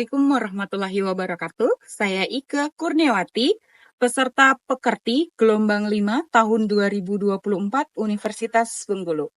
Assalamualaikum warahmatullahi wabarakatuh. Saya Ike Kurniawati, peserta Pekerti gelombang 5 tahun 2024 Universitas Bengkulu.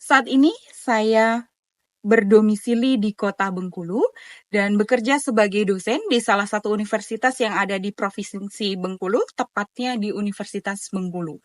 Saat ini saya berdomisili di Kota Bengkulu dan bekerja sebagai dosen di salah satu universitas yang ada di Provinsi Bengkulu, tepatnya di Universitas Bengkulu.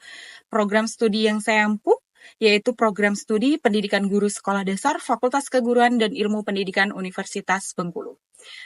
Program studi yang saya ampuh yaitu program studi Pendidikan Guru Sekolah Dasar Fakultas Keguruan dan Ilmu Pendidikan Universitas Bengkulu.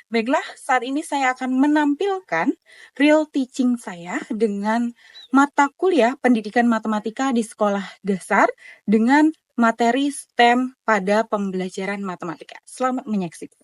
Baiklah, saat ini saya akan menampilkan real teaching saya dengan mata kuliah Pendidikan Matematika di Sekolah Dasar dengan materi STEM pada pembelajaran matematika. Selamat menyaksikan.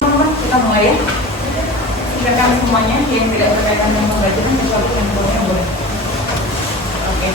Kita mulai ya. Silakan semuanya yang tidak berkaitan dengan pembelajaran sesuatu yang boleh. Oke.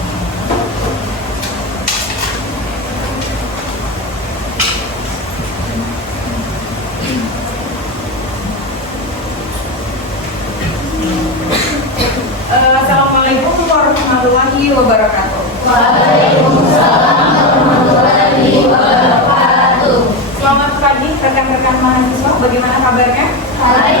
Assalamualaikum warahmatullahi wabarakatuh. Waalaikumsalam warahmatullahi wabarakatuh. Selamat pagi rekan-rekan mahasiswa. Bagaimana kabarnya? Baik.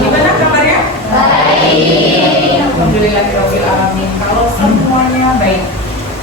Gimana kabarnya? Baik. Alhamdulillahirabbil alamin. Kalau semuanya baik.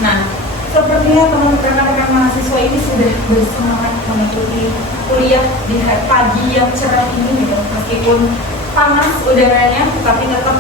Nah, sepertinya teman-teman rekan mahasiswa ini sudah bersemangat mengikuti kuliah di hari pagi yang cerah ini gitu. Meskipun panas udaranya, tapi tetap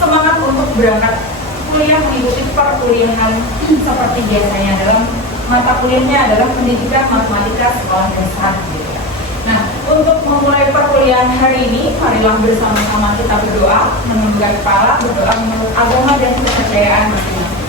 semangat untuk berangkat kuliah mengikuti perkuliahan seperti biasanya. Dalam mata kuliahnya adalah Pendidikan Matematika Sekolah Dasar gitu ya. Nah, untuk memulai perkuliahan hari ini, marilah bersama-sama kita berdoa, menundukkan kepala, berdoa menurut agama dan kepercayaan masing-masing.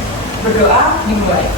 Berdoa dimulai.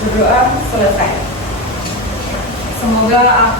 Berdoa selesai. Semoga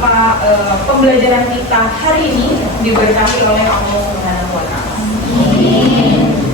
pembelajaran kita hari ini diberkahi oleh Allah Subhanahu wa Ta'ala.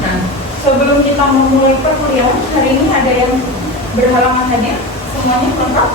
Nah, sebelum kita memulai perkuliahan hari ini, ada yang berhalangan hadir? Semuanya lengkap?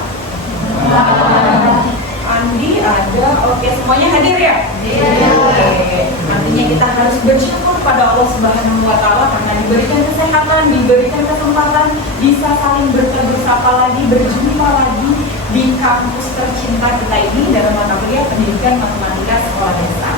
Andi ada, oke, semuanya hadir ya? Oke. Artinya kita harus bersyukur pada Allah Subhanahu wa Ta'ala karena diberikan kesehatan, diberikan kesempatan bisa saling bertemu lagi, berjumpa lagi di kampus tercinta kita ini dalam mata kuliah Pendidikan Matematika Sekolah Dasar.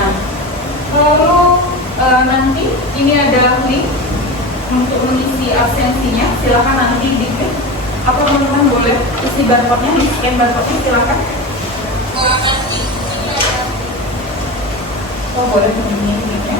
Nah, lalu nanti ini ada link untuk mengisi absensinya. Silakan nanti diklik. Apa teman-teman boleh isi barcode-nya, di scan barcode-nya, silakan. Oh, boleh begini linknya.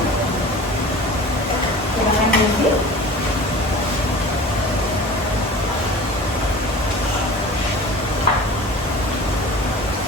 Silakan diisi.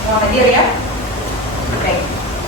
Selamat hadir ya. Oke,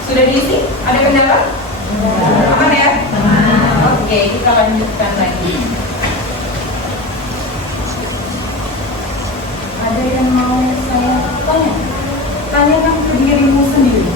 sudah diisi? Ada kendala? Aman ya? Oke, kita lanjutkan lagi. Ada yang mau saya tanya? Tanyakan ke dirimu sendiri.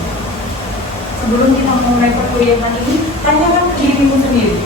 Sebelum kita memulai perkuliahan ini, tanyakan ke dirimu sendiri.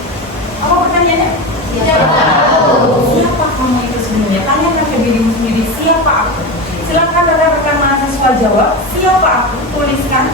Apa pertanyaannya? Siapa kamu itu sebenarnya? Tanyakan ke dirimu sendiri, siapa aku? Silakan rekan-rekan mahasiswa jawab, siapa aku? Tuliskan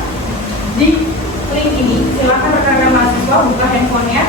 di link ini. Silakan rekan-rekan mahasiswa buka handphonenya,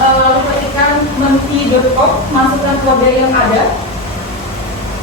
lalu ketikkan menti.com, masukkan kode yang ada,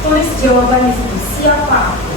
tulis jawaban di situ. Siapa aku?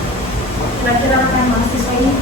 Kira-kira rekan mahasiswa ini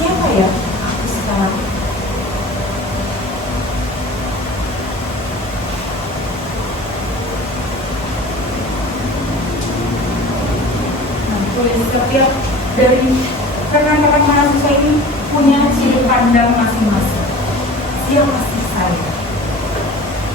siapa ya aku sekarang? Setiap dari rekan-rekan mahasiswa ini punya sudut pandang masing-masing. Siapa sih saya?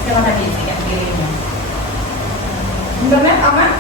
Silakan diisikan dirinya. Internet aman?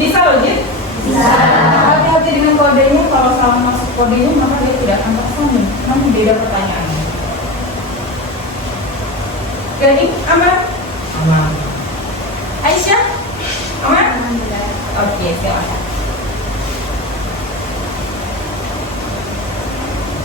Bisa loh, Jin? Bisa. Hati-hati dengan kodenya. Kalau salah masuk kodenya maka dia tidak akan tersambung. Nanti beda pertanyaannya. Jadi aman? Aman. Aisyah? Aman? Oke, silakan.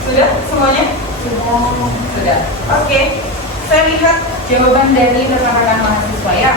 Sudah semuanya? Sudah. Oke. Saya lihat jawaban dari rekan-rekan mahasiswa ya.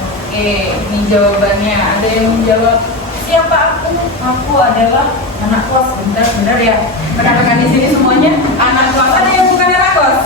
Oke, ini jawabannya. Ada yang menjawab, siapa aku? Aku adalah Anak kos, bener ya. Rekan-rekan di sini semuanya anak kos. Ada yang bukan anak kos?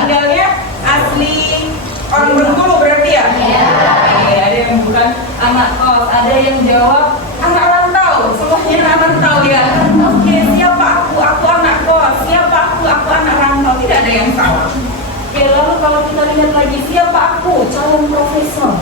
Tinggalnya asli orang Bengkulu berarti ya? Iya. Ada yang bukan anak kos, ada yang jawab anak rantau. Semuanya anak rantau ya. Oke, siapa aku? Aku anak kos. Siapa aku? Aku anak rantau. Tidak ada yang salah. Oke, lalu kalau kita lihat lagi, siapa aku? Calon profesor.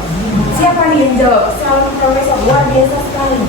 Siapa nih yang jawab? Calon profesor. Luar biasa sekali.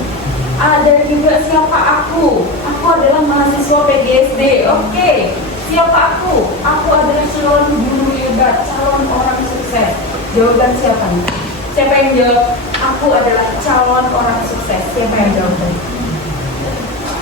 Ada juga siapa aku? Aku adalah mahasiswa PGSD. Oke. Siapa aku? Aku adalah calon guru hebat, calon orang sukses. Jawaban siapa nih? Siapa yang jawab? Aku adalah calon orang sukses. Siapa yang jawab tadi?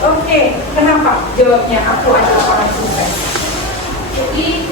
Oke. Kenapa jawabnya aku adalah orang sukses? Jadi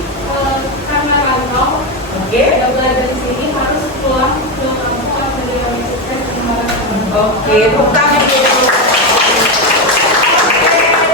karena rantau, belajar di sini harus pulang ke kampung dari orang sukses di mana-mana. Oke, tepuk tangan dulu.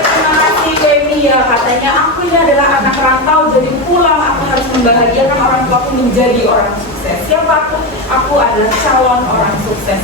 Terima kasih Wemi ya, katanya aku ini adalah anak rantau, jadi pulang aku harus membahagiakan orang tuaku menjadi orang sukses. Siapa aku? Aku adalah calon orang sukses.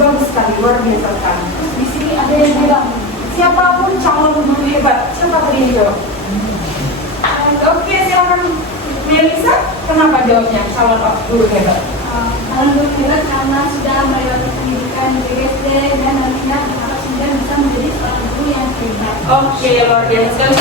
Bagus sekali, luar biasa sekali. Terus di sini ada yang bilang, siapapun calon guru hebat. Siapa tadi yang jawab? Oke, silakan Melisa. Kenapa jawabnya calon guru hebat? Kalau guru hebat karena sudah melewati pendidikan di BSD dan nantinya harus sudah bisa menjadi seorang guru yang hebat. Oke, luar biasa sekali.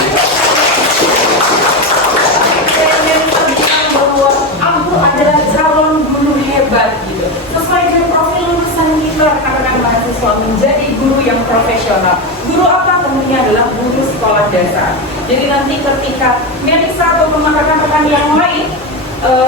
Saya Melisa bilang bahwa aku adalah calon guru hebat gitu. Sesuai dengan profil lulusan kita, karena mahasiswa menjadi guru yang profesional. Guru apa? Tentunya adalah guru sekolah dasar. Jadi nanti ketika Melisa atau rekan-rekan yang lain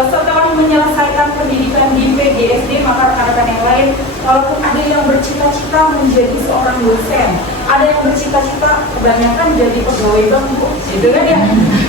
setelah menyelesaikan pendidikan di PGSD, maka rekan-rekan yang lain, walaupun ada yang bercita-cita menjadi seorang dosen, ada yang bercita-cita kebanyakan jadi pegawai bank, gitu kan ya?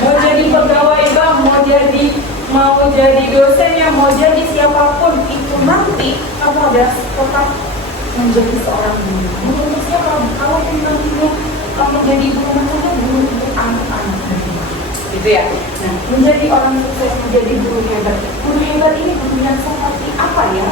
Mau jadi pegawai bank, mau jadi dosen ya, mau jadi siapapun itu nanti kamu ada tetap menjadi seorang guru. Guru untuk siapa? Kalau nantinya kamu jadi guru, nantinya guru untuk anak-anak gitu ya. Nah, menjadi orang sukses, menjadi guru hebat. Guru hebat ini punya seperti apa ya?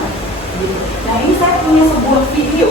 Gitu. Nah, ini saya punya sebuah video.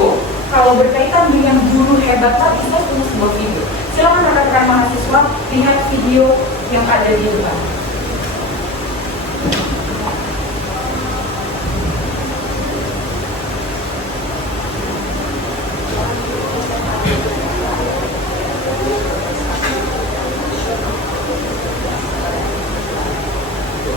Kalau berkaitan dengan guru hebat tadi, saya punya sebuah video. Silakan rekan-rekan mahasiswa lihat video yang ada di depan.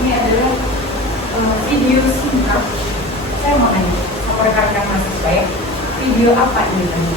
Ini adalah video singkat. Saya mau nanya sama rekan-rekan mahasiswa ya, video apa ini tadi?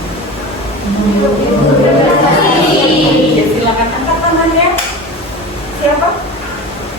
Ya, silakan angkat tangannya. Siapa?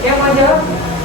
Yang mau jawab?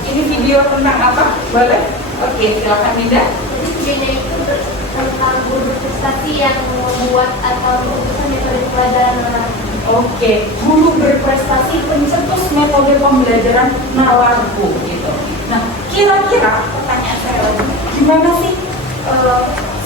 Ini video tentang apa? Boleh? Oke, silakan Linda. Videonya itu tentang guru berprestasi yang membuat atau memutuskan metode pelajaran anak. Oke, guru berprestasi pencetus metode pembelajaran nalarku gitu. Nah, kira-kira pertanyaan saya lagi, gimana sih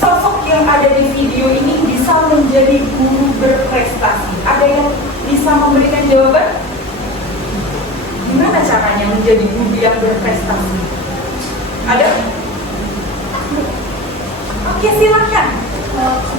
sosok yang ada di video ini bisa menjadi guru berprestasi? Ada yang bisa memberikan jawaban? Gimana caranya menjadi guru yang berprestasi? Ada? Oke, silakan.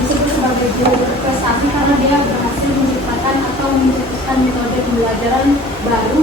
Disebut sebagai guru berprestasi karena dia berhasil menciptakan atau mencetuskan metode pembelajaran baru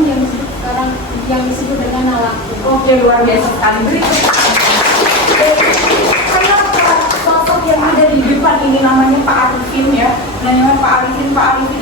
yang disebut dengan nalarku. Oke, luar biasa sekali. Berikut. Kenapa sosok yang ada di depan ini namanya Pak Arifin ya? Namanya Pak Arifin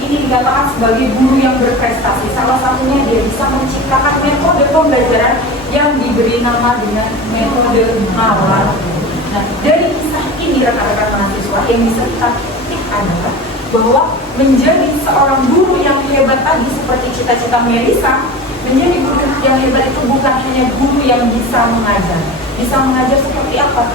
ini dikatakan sebagai guru yang berprestasi. Salah satunya dia bisa menciptakan metode pembelajaran yang diberi nama dengan metode nalarku. Nah, dari kisah ini rekan-rekan mahasiswa yang bisa kita petik adalah bahwa menjadi seorang guru yang hebat tadi seperti cita-cita Melisa, menjadi guru yang hebat itu bukan hanya guru yang bisa mengajar. Bisa mengajar seperti apa?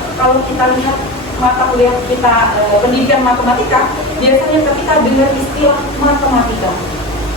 Kalau kita lihat mata kuliah kita pendidikan matematika, biasanya ketika dengar istilah matematika,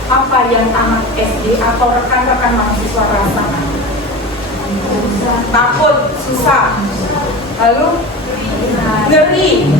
apa yang anak SD atau rekan-rekan mahasiswa rasakan? Takut, susah, lalu ngeri.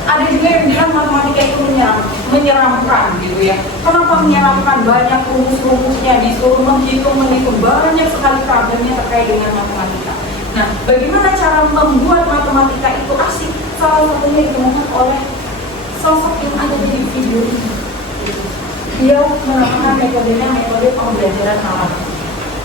Ada juga yang bilang matematika itu menyeramkan gitu ya. Kenapa menyeramkan? Banyak rumus-rumusnya, disuruh menghitung banyak sekali problemnya terkait dengan matematika. Nah, bagaimana cara membuat matematika itu asik? Salah satunya ditemukan oleh sosok yang ada di video ini. Dia menerapkan metode pembelajaran alam.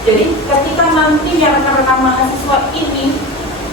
Jadi ketika nantinya rekan-rekan mahasiswa ini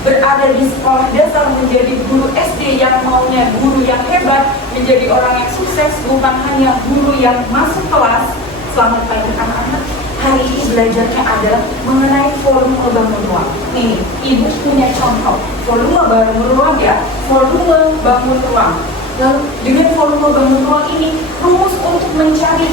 berada di sekolah dasar menjadi guru SD yang maunya guru yang hebat, menjadi orang yang sukses, bukan hanya guru yang masuk kelas. Selamat pagi anak-anak. Hari ini belajarnya adalah mengenai volume bangun ruang. Nih, ibu punya contoh volume bangun ruang ya, volume bangun ruang. Lalu dengan volume bangun ruang ini, rumus untuk mencari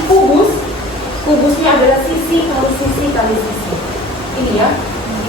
kubusnya adalah sisi kali sisi kali sisi. Ini ya,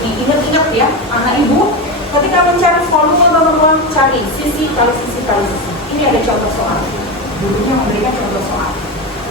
ini ingat-ingat ya, anak ibu. Ketika mencari volume bangun ruang, cari sisi kali sisi kali sisi. Ini ada contoh soal. Gurunya memberikan contoh soal.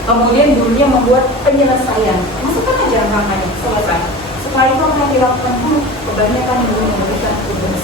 Kemudian gurunya membuat penyelesaian. Masukkan aja angkanya, selesai. Setelah itu apa yang dilakukan guru? Kebanyakan guru memberikan kubus.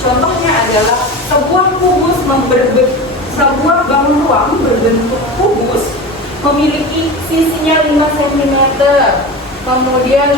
Contohnya adalah sebuah sebuah bangun ruang berbentuk kubus memiliki sisinya 5 cm. Kemudian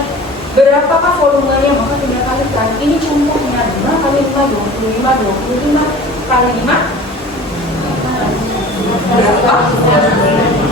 berapakah volumenya? Maka tinggal kalikan. Ini contohnya 5 kali 5, 25, 25 kali 5 berapa?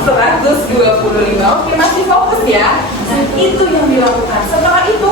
125. Oke, masih fokus ya. Nah, itu yang dilakukan. Setelah itu,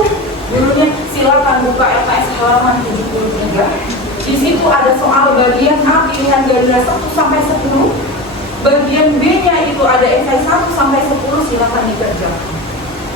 gurunya silakan buka LKS halaman 73. Di situ ada soal bagian A pilihan ganda 1 sampai 10. Bagian B-nya itu ada esai 1 sampai 10, silakan dikerjakan.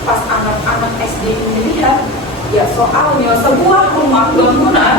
Pas anak-anak SD ini lihat, ya soalnya sebuah rumah bangunan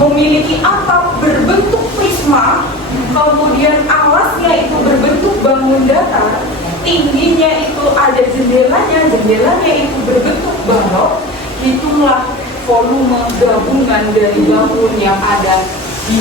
memiliki atap berbentuk prisma, kemudian alasnya itu berbentuk bangun datar, tingginya itu ada jendelanya itu berbentuk balok. Hitunglah volume gabungan dari bangun yang ada di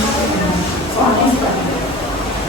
soalnya seperti itu.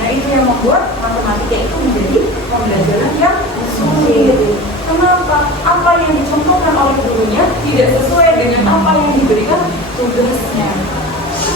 Nah, itu yang membuat matematika itu menjadi pembelajaran yang sulit. Kenapa? Apa yang dicontohkan oleh gurunya tidak sesuai dengan apa yang diberikan tugasnya.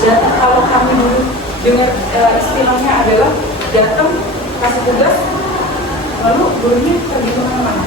Dan kalau kami dulu dengar istilahnya adalah datang kasih tugas, lalu gurunya pergi kemana-mana,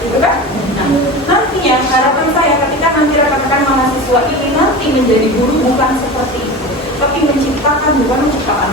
gitu kan? Nah, nantinya harapan saya ketika nanti rekan-rekan mahasiswa ini nanti menjadi guru bukan seperti itu, tapi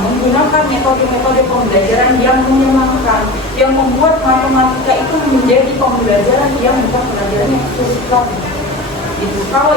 menggunakan metode-metode pembelajaran yang menyenangkan, yang membuat matematika itu menjadi pembelajaran yang bukan pelajaran yang suka. Gitu. Kalau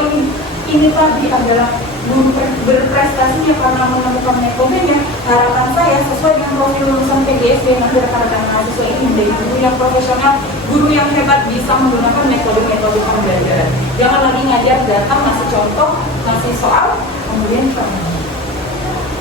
ini tadi adalah guru berprestasinya karena menemukan metodenya, harapan saya sesuai dengan profil lulusan PGSD nanti rekan-rekan mahasiswa ini menjadi guru yang profesional, guru yang hebat, bisa menggunakan metode-metode pembelajaran. Jangan lagi ngajar datang ngasih contoh, ngasih soal, kemudian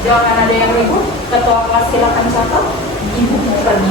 jangan ada yang ribut, ketua kelas silakan catat, ibu pergi.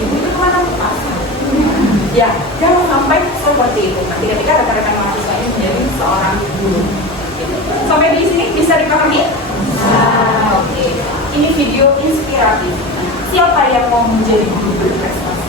Ibu itu kemana? Pasar. Ya, jangan sampai seperti itu. Nanti ketika rekan-rekan mahasiswa ini menjadi seorang guru. Sampai di sini bisa dipahami? Oke. Ini video inspiratif. Siapa yang mau menjadi guru berprestasi?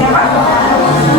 Siapa?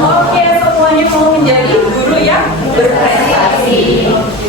Oke, semuanya mau menjadi guru yang berprestasi.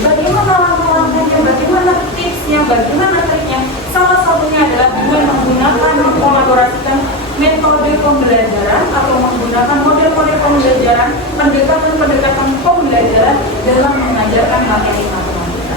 Bagaimana langkah-langkahnya? Bagaimana tipsnya? Bagaimana triknya? Salah satunya adalah dengan menggunakan mengkolaborasikan metode pembelajaran atau menggunakan model-model pembelajaran, pendekatan-pendekatan pembelajaran dalam mengajarkan materi matematika.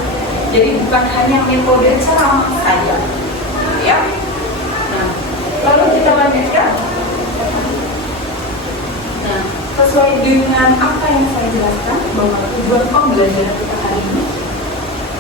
Jadi bukan hanya metode ceramah saja, ya. Nah, lalu kita lanjutkan. Nah, sesuai dengan apa yang saya jelaskan bahwa tujuan pembelajaran kita hari ini.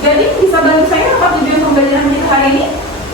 Jadi bisa bantu saya apa tujuan pembelajaran kita hari ini?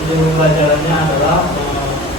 Tujuan pembelajarannya adalah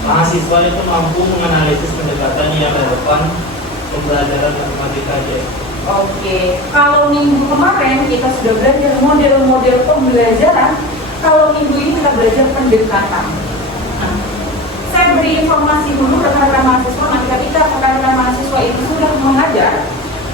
mahasiswa itu mampu menganalisis pendekatan yang relevan pembelajaran matematika aja. Oke, kalau minggu kemarin kita sudah belajar model-model pembelajaran, kalau minggu ini kita belajar pendekatan. Nah, saya beri informasi dulu rekan-rekan mahasiswa, nanti ketika rekan-rekan mahasiswa itu sudah mengajar,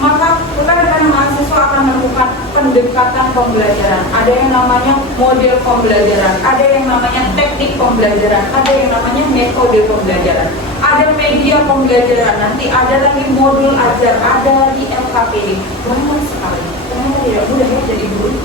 maka rekan-rekan mahasiswa akan menemukan pendekatan pembelajaran. Ada yang namanya model pembelajaran, ada yang namanya teknik pembelajaran, ada yang namanya metode pembelajaran, ada media pembelajaran, nanti ada lagi modul ajar, ada di LKPD. Banyak sekali. Ternyata tidak mudah ya jadi guru.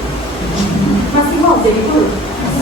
Masih mau jadi guru?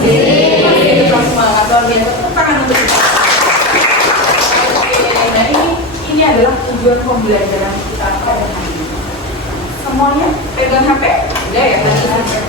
Masih kita semangat luar biasa. Tepuk tangan untuk kita. Oke, nah ini adalah tujuan pembelajaran kita pada hari ini. Semuanya pegang HP? Udah ya, tadi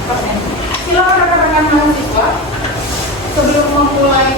persen. Silakan rekan-rekan mahasiswa, sebelum memulai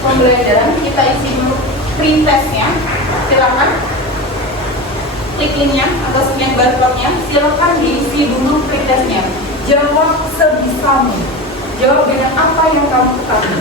pembelajaran kita isi dulu pretestnya. Silakan klik linknya atau scan barcode-nya. Silakan diisi dulu pretestnya. Jawab sebisamu. Jawab dengan apa yang kamu ketahui.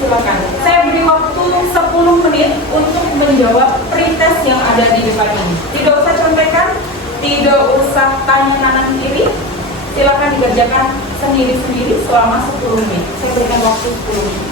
Silakan. Saya beri waktu 10 menit untuk menjawab pretest yang ada di depan ini. Tidak usah contekan, tidak usah tanya kanan kiri. Silakan dikerjakan sendiri-sendiri selama 10 menit. Saya berikan waktu 10 menit.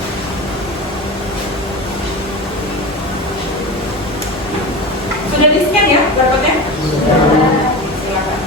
Sudah di-scan ya barcode-nya? Silakan.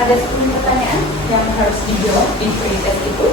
Ada 10 pertanyaan yang harus dijawab di pretest itu.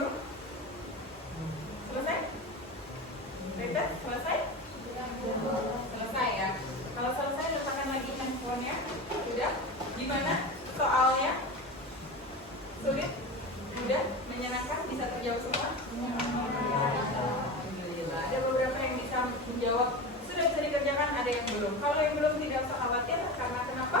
belum? Kalau yang belum tidak usah khawatir, karena kenapa?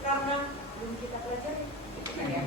Karena belum kita pelajari, gitu kan ya.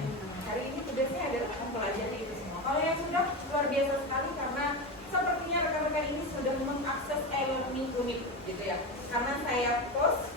Hari ini tugasnya adalah mempelajari itu semua. Kalau yang sudah, luar biasa sekali karena sepertinya rekan-rekan ini sudah mengakses e-learning unit, gitu ya. Karena saya post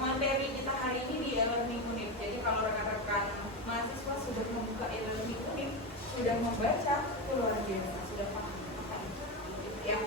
materi kita hari ini di e-learning unit. Jadi kalau rekan-rekan mahasiswa sudah membuka e-learning unit, sudah membaca, itu luar biasa, sudah paham apa itu, gitu ya.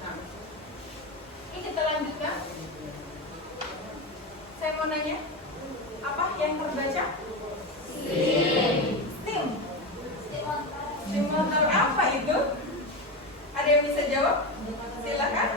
Nah, ini kita lanjutkan. Saya mau nanya, apa yang terbaca? Steam. Steam motor apa itu? Ada yang bisa jawab? Silakan.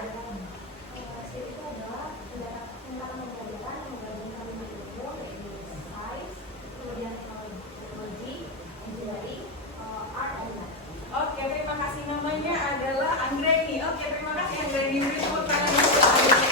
Oke, terima kasih. Namanya adalah Anggreni. Oke, terima kasih Anggreni. Beri tepuk tangan untuk Anggreni.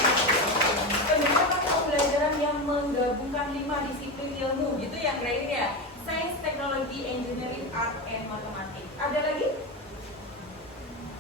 Pendekatan pembelajaran yang menggabungkan 5 disiplin ilmu, gitu ya Anggreni ya. Sains, teknologi, engineering, art, and matematik. Ada lagi?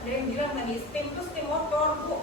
Ada yang bilang tadi STEM itu STEM motor, Bu.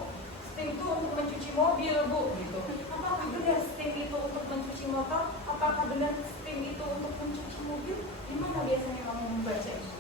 STEM itu untuk mencuci mobil, Bu. Gitu. Apakah benar STEM itu untuk mencuci motor? Apakah benar STEM itu untuk mencuci mobil? Gimana biasanya kamu membaca itu?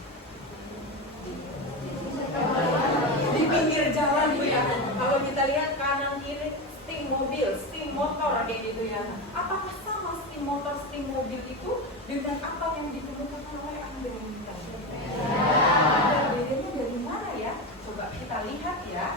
Di pinggir jalan, Bu ya. Kalau kita lihat kanan kiri STEM mobil, STEM motor kayak gitu ya. Apakah sama STEM motor, STEM mobil itu dengan apa yang ditemukan oleh Anggreni tadi? Ada bedanya dari mana ya? Coba kita lihat ya.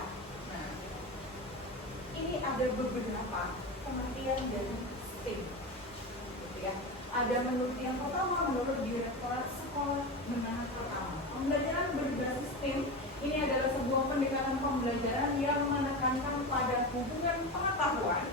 Nah, ini ada beberapa pengertian dari STEM, gitu ya. Ada menurut yang pertama, menurut Direktorat Sekolah Menengah Pertama. Pembelajaran berbasis STEM ini adalah sebuah pendekatan pembelajaran yang menekankan pada hubungan pengetahuan,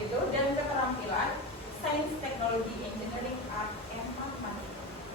gitu, dan keterampilan sains, teknologi, engineering, art, and matematik,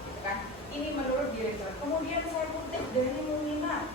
gitu kan? Ini menurut Direktorat. Kemudian saya kutip dari Munina.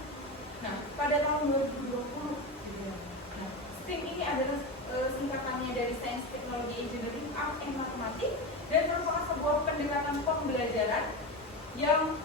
Nah, pada tahun 2020, gitu ya. Nah, STEM ini adalah singkatannya dari sains, teknologi, engineering, art, and matematik, dan merupakan sebuah pendekatan pembelajaran yang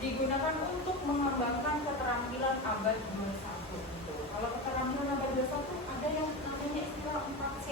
digunakan untuk mengembangkan keterampilan abad 21. Gitu. Kalau keterampilan abad 21 ada yang namanya istilah 4C.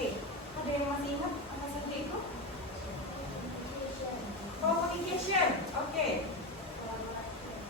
Ada yang masih ingat apa saja itu? Communication, oke.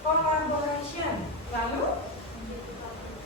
Collaboration, lalu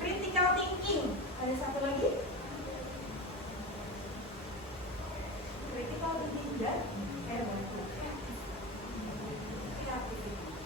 critical thinking. Ada satu lagi? Critical thinking dan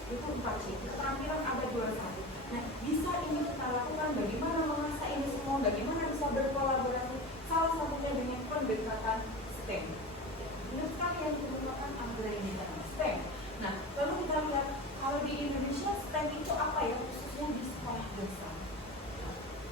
itu 4C, keterampilan abad 21. Nah, bisa ini kita lakukan bagaimana mengasah ini semua, bagaimana bisa berkolaborasi, salah satunya dengan pendekatan STEM. Benar sekali yang digunakan Anggreni dalam STEM. Nah, lalu kita lihat kalau di Indonesia STEM itu apa ya, khususnya di sekolah dasar.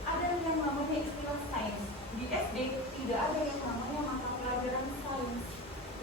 Ada yang namanya istilah sains. Di SD tidak ada yang namanya mata pelajaran sains.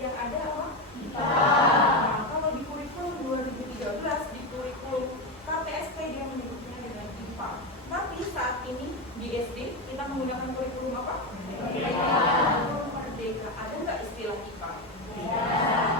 Yang ada apa? Nah, kalau di kurikulum 2013, di kurikulum KTSP dia menyebutnya dengan IPA. Tapi saat ini di SD kita menggunakan kurikulum apa? Kurikulum Merdeka. Ada nggak istilah IPA?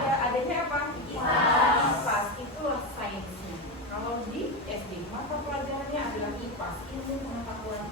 Ya, adanya apa? IPAS. Itulah sainsnya. Kalau di SD mata pelajarannya adalah IPAS, ilmu pengetahuan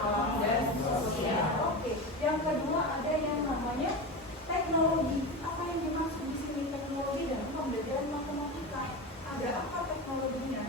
alam dan sosial. Oke. Yang kedua ada yang namanya teknologi. Apa yang dimaksud di sini teknologi dan pembelajaran matematika? Ada apa teknologinya?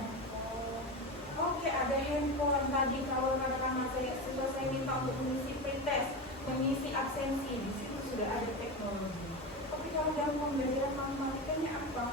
Oke, ada handphone tadi. Kalau katakan saya minta untuk mengisi pretest, mengisi absensi, di situ sudah ada teknologi. Tapi kalau dalam pembelajaran matematikanya apa?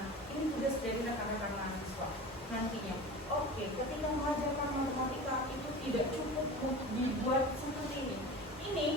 Nah, ini tugas dari rekan-rekan mahasiswa nantinya. Oke, ketika mengajarkan matematika itu tidak cukup dibuat seperti ini. Ini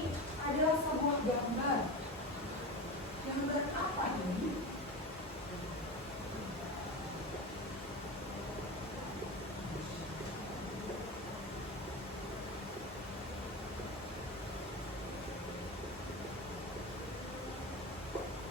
adalah sebuah gambar. Gambar apa ini?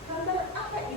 Gambar apa ini?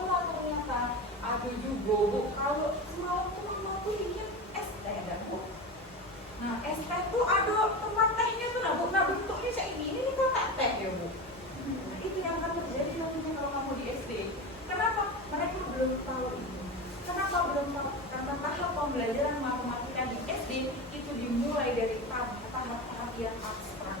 pembelajaran matematika di SD itu dimulai dari tahap-tahap yang abstrak,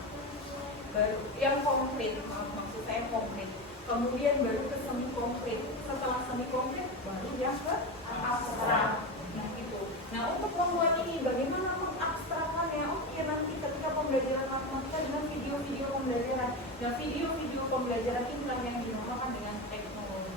baru yang konkret, maksud saya konkret, kemudian baru ke semi konkret, setelah semi konkret baru yang ke abstrak. Nah itu. Nah untuk membuat ini bagaimana mengabstrakannya? Oke, nanti ketika pembelajaran matematika dengan video-video pembelajaran. Nah video-video pembelajaran inilah yang dinamakan dengan teknologi.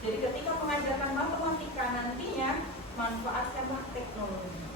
Jadi ketika mengajarkan matematika nantinya manfaatkanlah teknologi.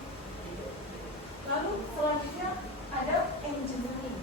Lalu selanjutnya ada engineering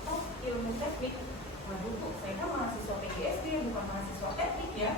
atau ilmu teknik. Waduh, saya kan mahasiswa PGSD bukan mahasiswa teknik ya.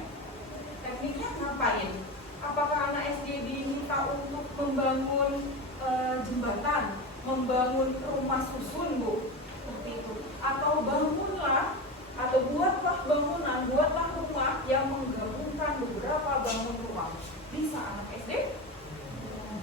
Tekniknya ngapain? Apakah anak SD diminta untuk membangun jembatan, membangun rumah susun, Bu? Seperti itu. Atau bangunlah, atau buatlah bangunan, buatlah rumah yang menggabungkan beberapa bangun rumah. Bisa anak SD?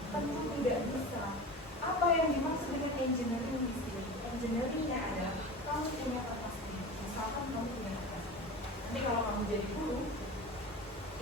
Tentu tidak bisa. Apa yang dimaksud dengan engineering di sini? Engineeringnya adalah kamu punya kapasitas. Misalkan kamu punya kapasitas. Nanti kalau kamu jadi guru,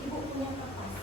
ibu punya kertas.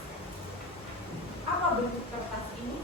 Apa bentuk kertas ini?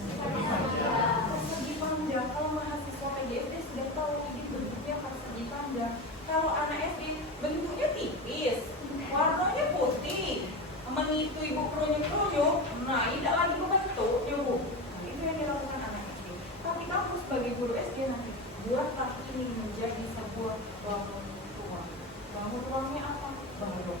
Persegi panjang. Kalau mahasiswa PGSD sudah tahu ini bentuknya persegi panjang. Kalau anak SD bentuknya tipis, warnanya putih, menipu ibu kerunyuk-kerunyuk, nah tidak lagi membentuk, ya Bu. Nah, itu yang dilakukan anak SD. Tapi kamu sebagai guru SD nanti buatlah ini menjadi sebuah bangun ruang. Bangun ruangnya apa? Balok.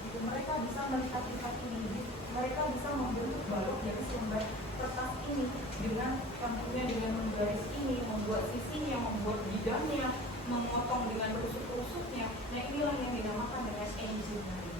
Jadi mereka bisa melihat ini, mereka bisa membentuk balok dari sumber kertas ini dengan tentunya dengan menggaris ini, membuat sisinya, membuat bidangnya, memotong dengan rusuk-rusuknya. Nah inilah yang dinamakan dengan engineering.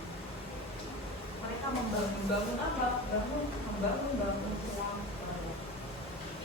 Mereka membangun apa? Membangun ruang.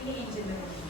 Ini engineering.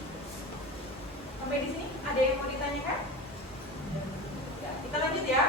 Sampai di sini ada yang mau ditanyakan? Ya, kita lanjut ya.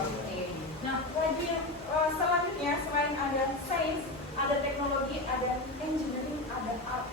Oke. Nah, lagi yang selanjutnya selain ada sains, ada teknologi, ada engineering, ada art.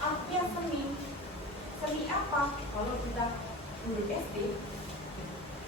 Artnya seni. Seni apa? Kalau kita guru SD,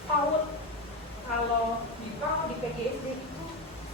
PAUD, kalau di PGSD itu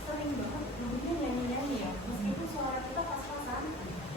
sering banget dulunya nyanyi-nyanyi ya. Meskipun suara kita pas-pasan,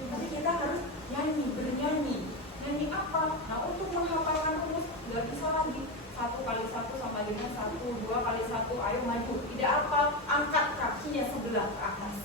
tapi kita harus bernyanyi. Nyanyi apa? Nah untuk menghafalkan rumus nggak bisa lagi 1 kali 1 sama dengan 1, 2 kali 1, ayo maju. Tidak apa, angkat kakinya sebelah ke atas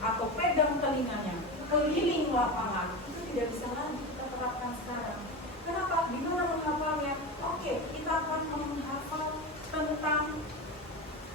atau pegang telinganya, keliling lapangan. Itu tidak bisa lagi kita terapkan sekarang. Kenapa? Gimana menghafalnya? Oke, kita akan menghafal tentang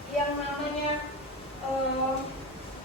yang namanya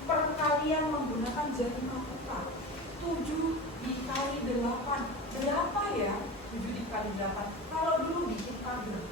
perkalian menggunakan jari komputer. 7 dikali 8. Berapa ya? 7 dikali 8. Kalau dulu bikin pagar,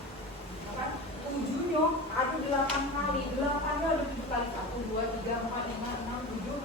kan? 7-nya ada 8 kali. 8-nya ada 7 kali 1, 2, 3, 4, 5, 6, 7,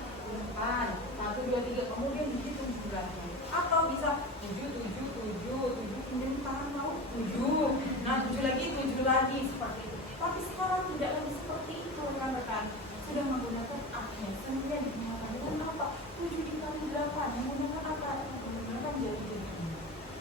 8. 1, 2, 3. Kemudian dihitung jumlahnya. Atau bisa 7, 7, 7, kemudian tangan mau 7. Nah 7 lagi, 7 lagi. Seperti itu. Tapi sekarang tidak lagi seperti itu, rekan-rekan. Sudah menggunakan akhir. Sebenarnya digunakan dengan apa? 7 dikali 8. Menggunakan apa? Menggunakan jari-jari.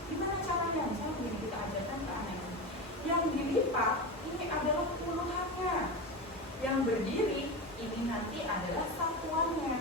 Gimana caranya? Misalnya begini, kita ajarkan ke anak. Yang dilipat ini adalah puluhannya. Yang berdiri ini nanti adalah satuannya.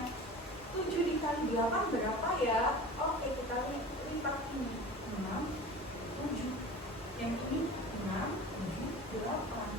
7 dikali 8 berapa ya? Oke, kita lipat ini 6, 7. Yang ini 6, 7, 8.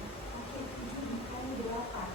Oke, 7 dikali 8.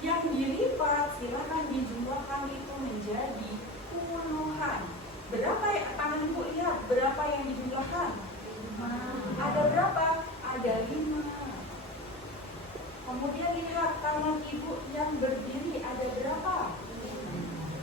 Yang dilipat silahkan dijumlahkan itu menjadi puluhan. Berapa ya? Tangan ibu lihat berapa yang dijumlahkan? 5. Ada berapa? Ada 5. Kemudian lihat tangan ibu yang berdiri ada berapa?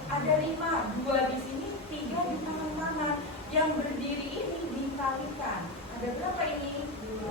Ada 5. 2 di sini, 3 di tangan kanan. Yang berdiri ini dikalikan. Ada berapa ini? 2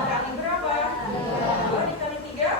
dikali berapa? 2 dikali 3?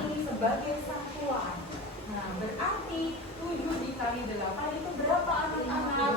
Ini sebagai satuan. Nah, berarti 7 dikali 8 itu berapa anak-anak?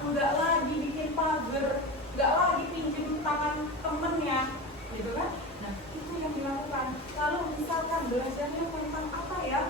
Enggak lagi bikin pagar, enggak lagi pinjam tangan temennya, gitu kan? Nah, itu yang dilakukan. Lalu misalkan belajarnya tentang apa ya?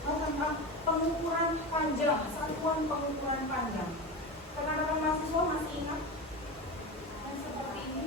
Tentang pengukuran panjang, satuan pengukuran panjang. Rekan-rekan mahasiswa masih ingat yang seperti ini?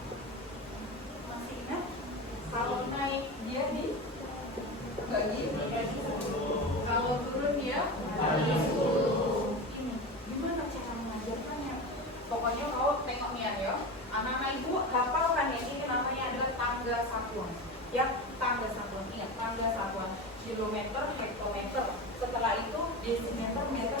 Anak-anak ibu hafalkan ya, ini namanya adalah tangga satuan. Ya, tangga satuan. Ingat, tangga satuan. Kilometer, hektometer. Setelah itu desimeter, meter,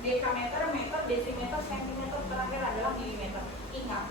dekameter, meter, desimeter, sentimeter, terakhir adalah milimeter. Ingat,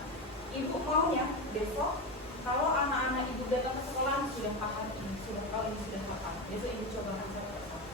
ibu maunya besok kalau anak-anak ibu datang ke sekolah sudah paham ini, sudah tahu ini, sudah hafal. Besok ibu cobakan satu-satu.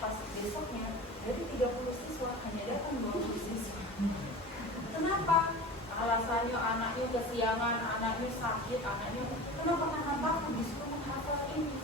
Pas besoknya dari 30 siswa hanya datang 20 siswa. Kenapa? Alasannya anaknya kesiangan, anaknya sakit, anaknya kenapa? Karena takut disuruh menghafal ini.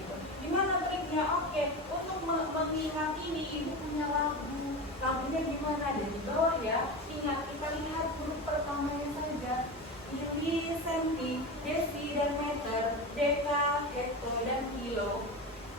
Gitu. Gimana triknya? Oke, untuk mengingat ini ibu punya lagu. Lagunya gimana? Dari bawah ya. Ingat, kita lihat huruf pertamanya saja. Mili, senti, desi dan meter, deka, hekto dan kilo.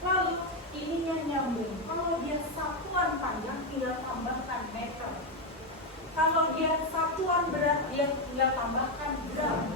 Lalu ininya nyambung. Kalau dia satuan panjang tinggal tambahkan meter. Kalau dia satuan berat dia tinggal tambahkan gram.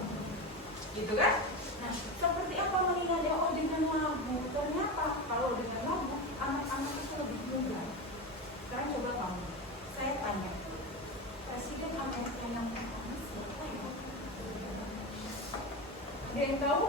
Gitu kan? Nah, seperti apa mengingatnya? Oh, dengan lagu. Ternyata kalau dengan lagu anak-anak itu lebih mudah. Sekarang coba kamu. Saya tanya. Presiden Amerika yang pertama siapa ya? Ada yang tahu?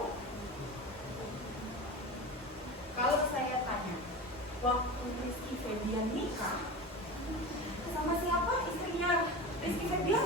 Kalau saya tanya, waktu Rizky Febian nikah sama siapa istrinya Rizky Febian?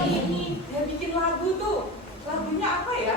Ini dia bikin lagu tuh. Lagunya apa ya?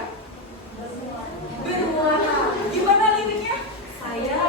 Berwarna. Gimana liriknya? Saya.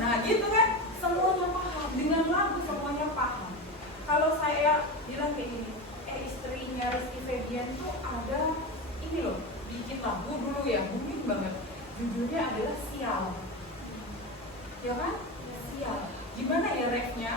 Nah gitu kan? Semuanya paham. Dengan lagu semuanya paham. Kalau saya bilang kayak gini, istrinya Rizky Febian tuh ada ini loh, bikin lagu dulu ya, booming banget. Judulnya adalah Sial. Ya kan? Sial. Gimana ya refnya?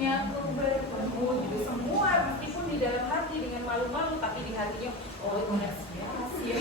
Nyatu bertemu gitu semua, meskipun di dalam hati dengan malu-malu, tapi di hatinya oh itu sia-sia.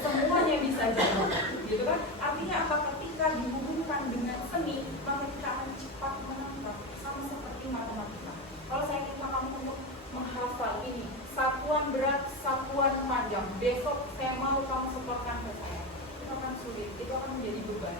Semuanya bisa jadi, gitu kan? Artinya apa? Ketika dihubungkan dengan seni, maka kita akan cepat menangkap, sama seperti matematika. Kalau saya minta kamu untuk menghafal ini, satuan berat, satuan panjang, besok saya mau kamu setorkan ke saya, itu akan sulit, itu akan menjadi beban.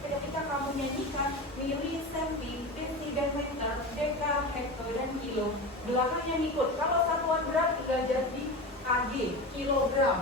Tapi ketika kamu nyanyikan mili, senti, desi, dan meter, deka, hekto, dan kilo, belakangnya ngikut. Kalau satuan berat tinggal jadi kg, kilogram.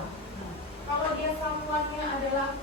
Kalau dia satuannya adalah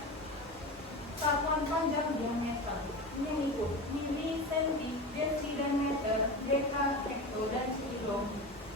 satuan panjang, dia meter. Ini ngikut mili, senti, desi, dan meter, deka, hekto, dan kilo.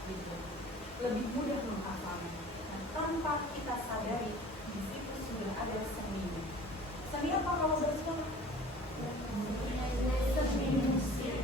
Gitu. Lebih mudah menghafalnya. Nah, tanpa kita sadari, di situ sudah ada seni. Seni apa kalau udah sekolah? Seni musik.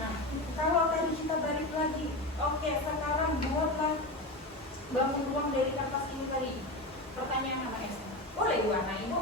Nah, kalau tadi kita balik lagi, oke, sekarang buatlah bangun ruang dari kertas ini tadi. Pertanyaan nama SMA. Boleh diwarnai, Bu?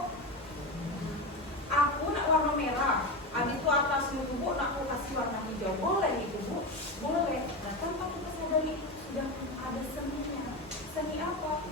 Aku nak warna merah. Habis itu atas Bu nak aku kasih warna hijau. Boleh itu, Bu? Boleh. Nah, tanpa kita sadari sudah ada seninya. Seni apa?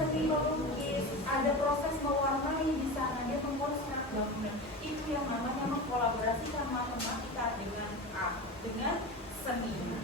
Seni melukis, ada proses mewarnai di sana, dia mengkonsep bangunan. Itu yang namanya mengkolaborasikan matematika dengan seni. Nah,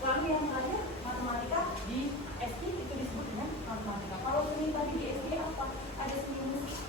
lalu yang terakhir matematika di SD itu disebut dengan matematika. Kalau seni tadi di SD apa? Ada seni musik,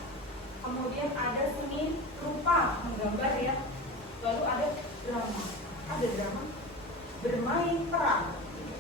kemudian ada seni rupa menggambar ya, lalu ada drama, bermain peran.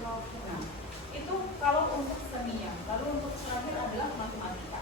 Nah, itu kalau untuk seninya. Lalu untuk terakhir adalah matematika.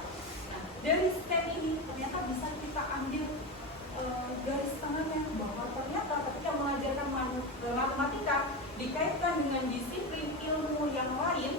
Nah, dari STEM ini ternyata bisa kita ambil garis tengahnya bahwa ternyata ketika mengajarkan matematika dikaitkan dengan disiplin ilmu yang lain,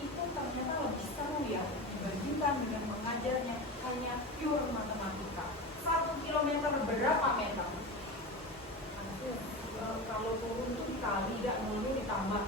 itu ternyata lebih seru ya dibandingkan dengan mengajarnya hanya pure matematika. 1 kilometer berapa meter? Kalau turun itu dikali, tidak nulu ditambah.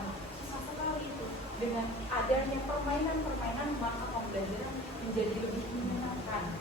Sekali itu dengan adanya permainan-permainan maka pembelajaran menjadi lebih menyenangkan.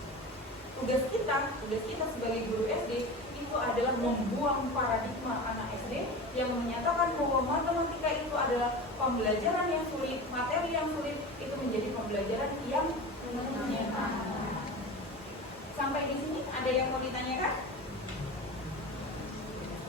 Tugas kita sebagai guru SD itu adalah membuang paradigma anak SD yang menyatakan bahwa matematika itu adalah pembelajaran yang sulit, materi yang sulit itu menjadi pembelajaran yang menyenangkan. Sampai di sini ada yang mau ditanyakan?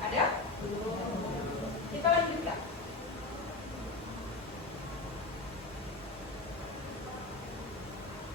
Ada? Kita lanjutkan.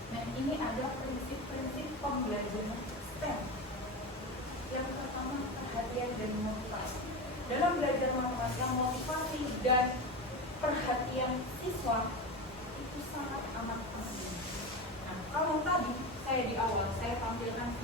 Nah, ini ada prinsip-prinsip pembelajaran STEM.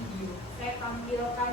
video. Saya tampilkan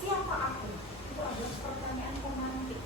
siapa aku. Itu adalah pertanyaan pemantik.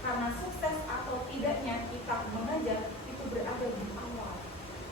Karena sukses atau tidaknya kita mengajar itu berada di awal.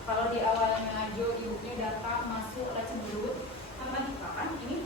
Kalau di awalnya Jo ibunya datang masuk cemberut, sama di kapan ini?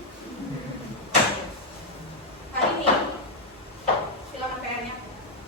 Hari ini silakan PR-nya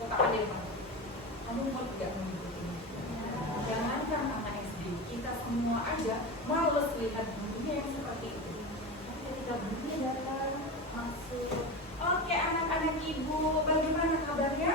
letakkan di depan. Kamu mau tidak mengikuti ini? Jangankan anak SD, kita semua aja males lihat gurunya yang seperti itu. Tapi ketika gurunya datang masuk, oke anak-anak ibu, bagaimana kabarnya?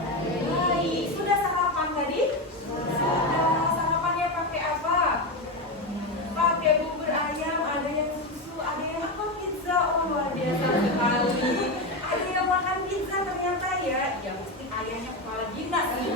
Baik. Sudah sarapan tadi? Sudah. Sarapannya pakai apa? Pakai bubur ayam, ada yang susu, ada yang apa pizza. Oh luar biasa sekali. Ada yang makan pizza ternyata ya. Ya pasti ayahnya kepala jinak sih.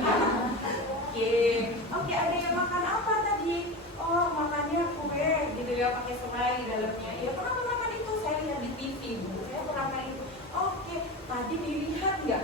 Oke, ada yang makan apa tadi? Oh makannya kue gitu ya, pakai selai di dalamnya. Ya kenapa makan itu? Saya lihat di TV, Bu. Saya pernah makan itu. Oke, tadi dilihat nggak?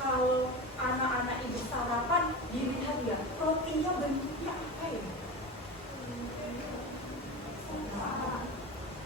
Kalau anak-anak ibu sarapan, dilihat nggak? Rotinya bentuknya apa ya?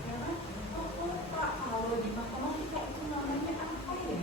Ya kan? Oh, kotak. Kalau di matematika itu namanya apa ya?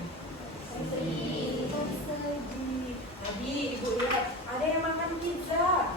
Segi. Tadi ibu lihat ada yang makan pizza,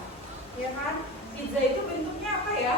ya kan? Pizza itu bentuknya apa ya?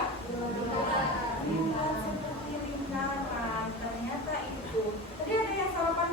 Bukan seperti lingkaran. Ternyata itu. Tadi ada yang sarapan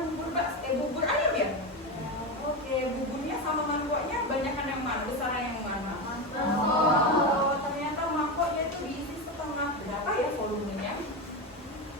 bubur ayam ya? Oke, buburnya sama mangkoknya banyakan yang mana? Besaran yang mana? Oh, ternyata mangkoknya itu diisi setengah. Berapa ya volumenya?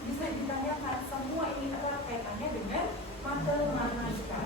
Bisa ditanyakan. Semua ini adalah kaitannya dengan matematika.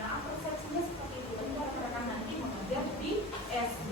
Nah, persepsinya seperti itu. Tentu rekan-rekan nanti mengajar di SD,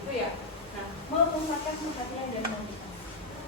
itu ya. Nah, memusatkan perhatian dan motivasi.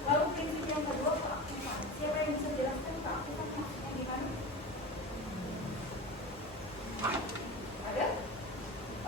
Lalu prinsip yang kedua, keaktifan. Siapa yang bisa jelaskan keaktifan maksudnya di mana? Ada?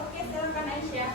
Oke, silakan Aisyah.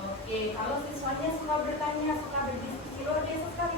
Oke, kalau siswanya suka bertanya, suka berdiskusi, luar biasa sekali.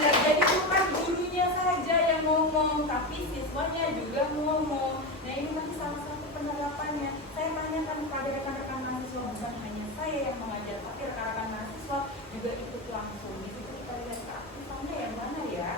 Jadi bukan gurunya saja yang ngomong, tapi siswanya juga ngomong. Nah ini masih salah satu penerapannya. Saya tanyakan kepada rekan-rekan mahasiswa, bukan hanya saya yang mengajar, tapi rekan-rekan mahasiswa juga ikut langsung. Di situ kita lihat keaktifannya yang mana ya.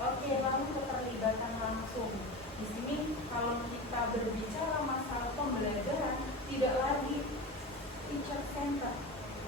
Oke, lalu keterlibatan langsung. Di sini kalau kita berbicara masalah pembelajaran, tidak lagi teacher center.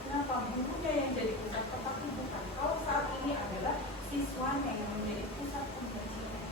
Kenapa? Gurunya yang jadi pusat, tetapi bukan. Kalau saat ini adalah siswanya yang menjadi pusat pembelajaran.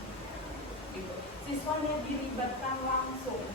Gitu. Siswanya dilibatkan langsung.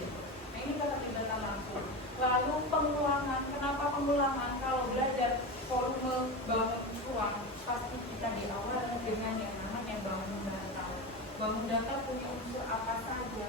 Gitu. Nah ini keterlibatan langsung. Lalu pengulangan. Kenapa pengulangan? Kalau belajar volume bangun ruang, pasti kita diawali dengan yang namanya bangun data. Bangun data punya unsur apa saja?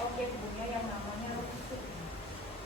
Oke, punya yang namanya rusuk,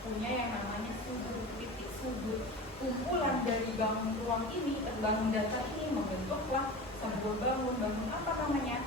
punya yang namanya sudut, titik sudut. Kumpulan dari bangun ruang ini, bangun data ini membentuklah sebuah bangun apa namanya?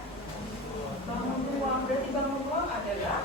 Bangun ruang. Berarti bangun ruang adalah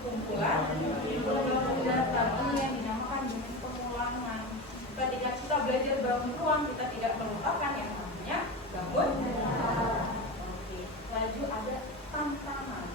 kumpulan bangun data yang dinamakan jenis pengulangan. Ketika kita belajar bangun ruang, kita tidak melupakan yang namanya bangun data. Oke. Lalu ada tantangan.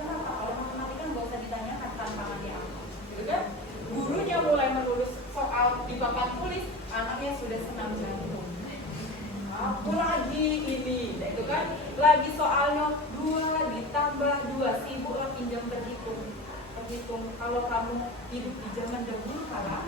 Kenapa? Kalau matematika nggak usah ditanyakan tantangannya apa, gitu kan? Gurunya mulai menulis soal di papan tulis, anaknya sudah senam jantung. Aku lagi ini, itu kan? Lagi soalnya 2 ditambah 2, sibuklah pinjam terhitung. Kalau kamu hidup di zaman dahulu kala,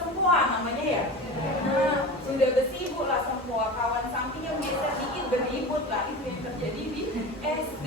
semua namanya ya. Nah, sudah bersibuk lah semua, kawan sampingnya biasa dikit beribut lah, itu yang terjadi di SD.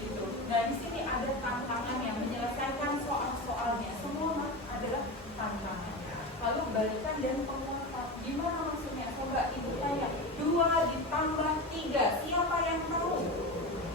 Gitu. Nah di sini ada tantangan yang menyelesaikan soal-soalnya, semua adalah tantangan. Lalu balikan dan penguatan, gimana maksudnya? Coba ibu tanya, 2 ditambah 3, siapa yang tahu?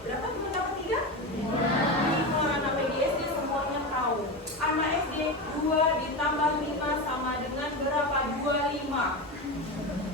Berapa 2 tambah 3? 5. Anak PGSD semuanya tahu. Anak SD 2 ditambah 5 sama dengan berapa? 25.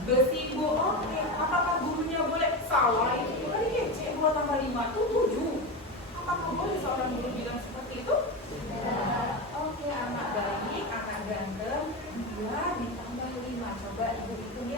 Bersibuk, oke. Apakah gurunya boleh salah itu? Tadi kece 2 tambah 5 itu 7. Apakah boleh seorang guru bilang seperti itu? Oke, anak baik, anak ganteng, 2 ditambah 5. Coba ibu hitungnya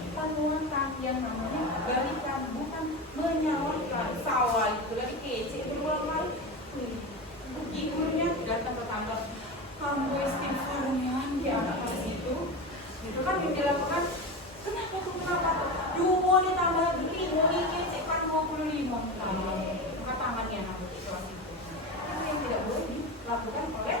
mau ditambah beli, mau nyicil cekan 25 maka tangannya nanti kelas itu. Itu yang tidak boleh dilakukan oleh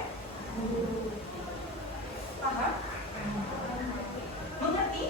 guru. Paham? Mengerti?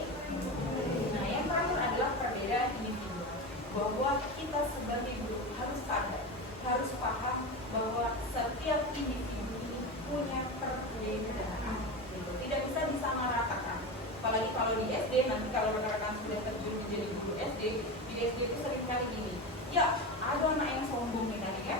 Nah, yang terakhir adalah perbedaan individu. Bahwa kita sebagai guru harus sadar, harus paham bahwa setiap individu ini punya perbedaan. Gitu. Tidak bisa disamaratakan. Apalagi kalau di SD, nanti kalau rekan-rekan sudah terjun menjadi guru SD, di SD itu sering kali gini. Ya, ada anak yang sombong nih tadi ya.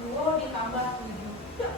2 ditambah 7. Ya,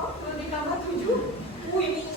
2 ditambah 7. Wih,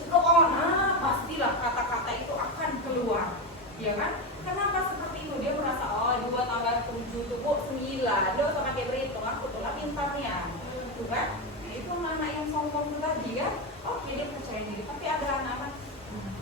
pastilah kata-kata itu akan keluar, ya kan? Kenapa seperti itu? Dia merasa, oh 2 tambah 7 itu kok 9. Dia usah pakai berhitung, aku tuh lah pintarnya, gitu kan? Nah, itu anak yang sombong itu tadi ya. Oke, dia percaya diri. Tapi ada anak-anak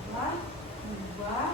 dua,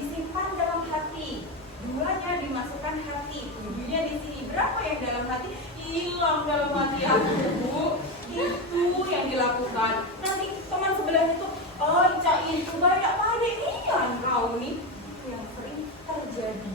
disimpan dalam hati. 2-nya dimasukkan hati. 7-nya di sini. Berapa yang dalam hati? Hilang dalam hati aku. Itu yang dilakukan. Nanti teman sebelahnya itu, oh Ica itu banyak pandai iya kau nih. Itu yang sering terjadi.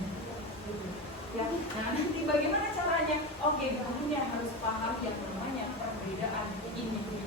Ya, nah nanti bagaimana caranya? Oke, gurunya harus paham yang namanya perbedaan individu.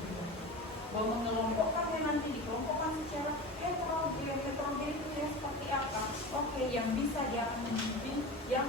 Bahwa mengelompokkannya nanti dikelompokkan secara heterogen. Heterogen itu ya seperti apa? Oke, yang bisa dia akan menjadi yang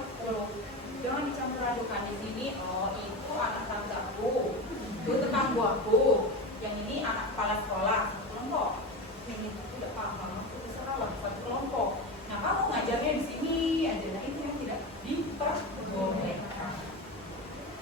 jangan dicampur adukan di sini. Oh, itu anak tanggaku. Itu tetanggu aku, yang ini anak kepala sekolah, satu kelompok. Ini tidak paham, itu terserah lah, satu kelompok. Nah, kamu ngajarnya di sini aja, nah itu yang tidak diperbolehkan.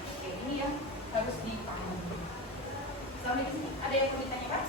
Oke, ini yang harus dipahami. Sampai di sini, ada yang mau ditanyakan?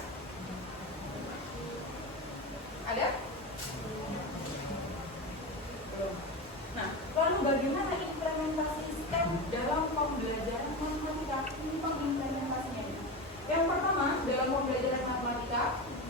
Ada? Belum. Nah, lalu bagaimana implementasi STEM dalam pembelajaran matematika? Ini pengimplementasinya. Yang pertama, dalam pembelajaran matematika,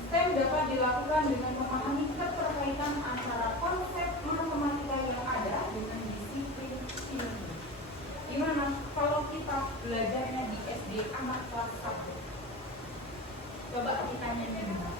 STEM dapat dilakukan dengan memahami keterkaitan antara konsep matematika yang ada dengan disiplin ilmu. Gimana kalau kita belajarnya di SD anak kelas 1? Coba ditanyanya dulu.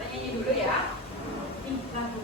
Tanyanya dulu ya. Nih, lagu.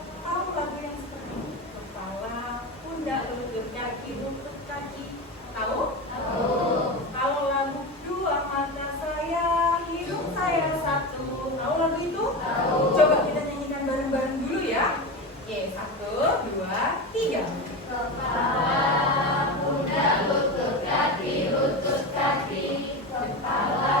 Tahu lagu yang seperti ini? Kepala, pundak, lutut, kaki, lutut, kaki. Tahu? Tahu. Kalau lagu 2 mata saya, hidung saya 1. Tahu lagu itu? Tahu. Coba kita nyanyikan bareng-bareng dulu ya. Oke, 1, 2, 3. Kepala, pundak, lutut, kaki, lutut, kaki. Kepala,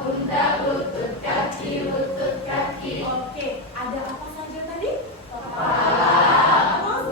pundak, lutut, kaki, lutut, kaki. Oke, ada apa saja tadi? Kepala,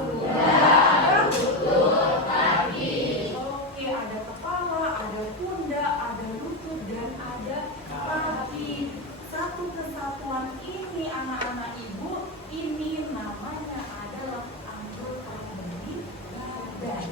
pundak, lutut, kaki. Oke, ada kepala, ada pundak, ada lutut, dan ada kaki. Satu kesatuan ini anak-anak ibu, ini namanya adalah anggota dari badan.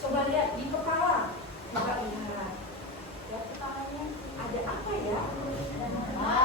Coba lihat di kepala. Coba lihat. Lihat kepalanya. Ada apa ya? Ada mata.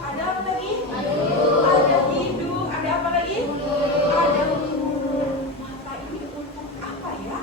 Ada apa lagi? Ada hidung. Ada apa lagi? Ada mulut. Mata ini untuk apa ya?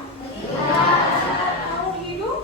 Kalau hidung?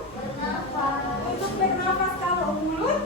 Untuk bernafas. Kalau mulut?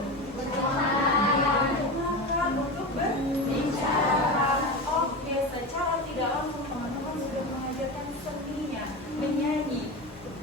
Makan untuk berbicara. Oke, secara tidak langsung teman-teman sudah mengajarkan seninya menyanyi.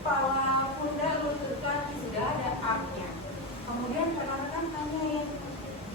Kepala, pundak, lutut, kaki sudah ada artnya. Kemudian rekan-rekan tanyain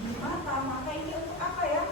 di mata ini untuk apa ya?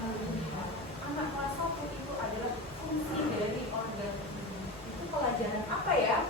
Melihat. Anak kelas 1 itu adalah fungsi dari organ tubuh. Itu pelajaran apa ya?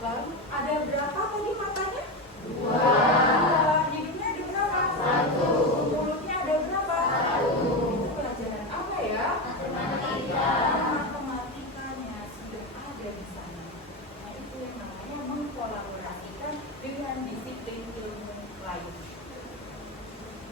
Lalu ada berapa tadi matanya? 2. Hidungnya ada berapa? 1. Mulutnya ada berapa? 1. Itu pelajaran apa ya? Matematika. Matematikanya sudah ada di sana. Nah, itu yang namanya mengkolaborasikan dengan disiplin ilmu lain.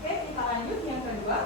Oke, kita lanjut yang kedua.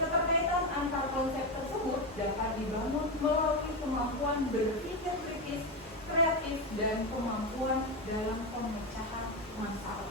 Keterkaitan antar konsep tersebut dapat dibangun melalui kemampuan berpikir kritis, kreatif, dan kemampuan dalam pemecahan masalah.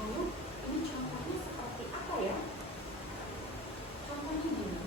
Lalu, ini contohnya seperti apa ya? Contohnya gini.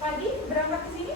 Pagi berangkat ke sini,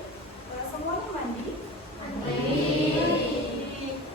semuanya mandi.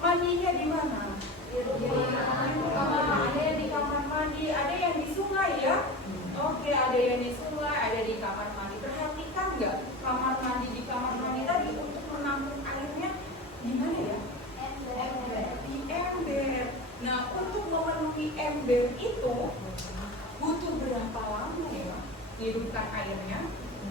Mandinya di mana? Ada yang di kamar mandi, ada yang di sungai ya. Oke, ada yang di sungai, ada di kamar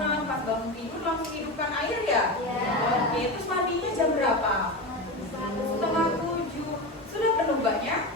senang pas bangun tidur langsung hidupkan air ya? Oke, terus mandinya jam berapa? Setengah 7. Sudah penuh mbaknya?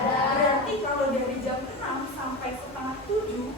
Berarti kalau dari jam 6 sampai setengah 7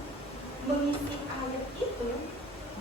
mengisi air itu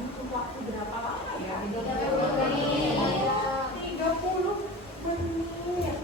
butuh waktu berapa lama ya? 30 menit. 30 menit.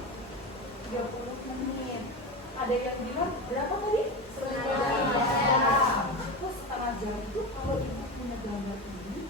Ada yang bilang berapa tadi? Setengah jam. Terus setengah jam itu kalau ibu punya gambar ini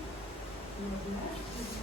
12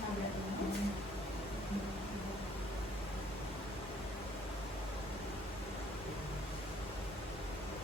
ada ini.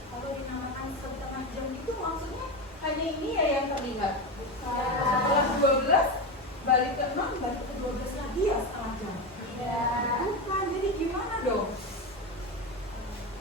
Kalau dinamakan setengah jam itu maksudnya hanya ini ya yang terlihat. Setelah 12 balik ke 6 balik ke 12 lagi ya setengah jam. Bukan, jadi gimana dong?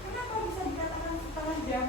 Kenapa bisa dikatakan setengah jam?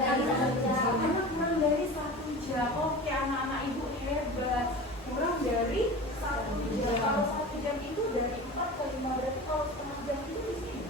Karena kurang dari 1 jam. Oke, anak-anak ibu hebat. Kurang dari 1 jam. Kalau 1 jam itu dari 4 ke 5, berarti kalau setengah jam itu di sini.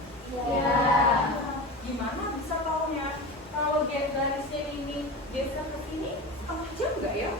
Gimana bisa tahunya? Kalau garisnya ini geser ke sini, setengah jam nggak ya?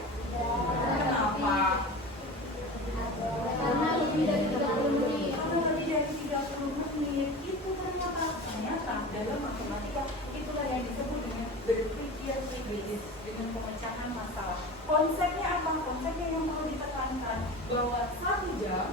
Kenapa? Karena lebih dari 30 menit. Kalau lebih dari 30 menit itu ternyata dalam matematika itulah yang disebut dengan berpikir kritis, dengan pemecahan masalah. Konsepnya apa? Konsepnya yang perlu ditekankan bahwa 1 jam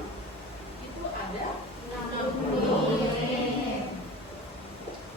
itu ada 60 menit.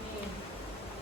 Nih,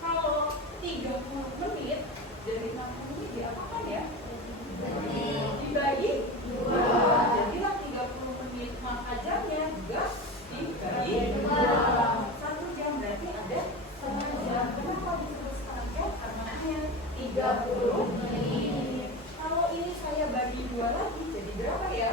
kalau 30 menit dari 60 menit diapakan ya? Dibagi 2. Jadilah 30 menit, maka jamnya juga dibagi 2. 1 jam berarti ada setengah jam. Kenapa disebut setengah jam? Karena hanya 30 menit. Kalau ini saya bagi 2 lagi jadi berapa ya?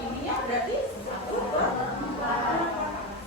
Ininya berarti 1/4.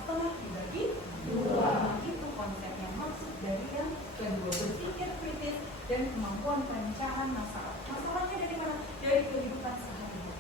Setengah dibagi 2. Itu konsepnya, maksud dari yang kedua, berpikir kritis dan kemampuan pemecahan masalah. Masalahnya dari mana? Dari kehidupan sehari-hari.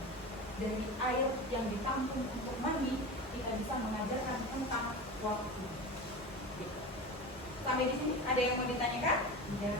Dari air yang ditampung untuk mandi, kita bisa mengajarkan tentang waktu. Sampai di sini ada yang mau ditanyakan? Ya,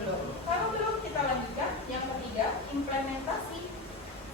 belum. Kalau belum, kita lanjutkan. Yang ketiga, implementasi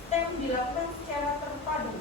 STEM dilakukan secara terpadu.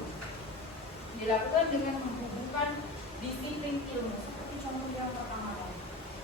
Dilakukan dengan menghubungkan disiplin ilmu, seperti contoh yang pertama tadi.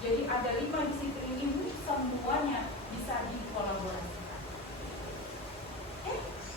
Jadi ada 5 disiplin ilmu, semuanya bisa dikolaborasikan.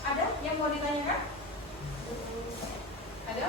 Ada yang mau ditanyakan? Ada?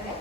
Ada?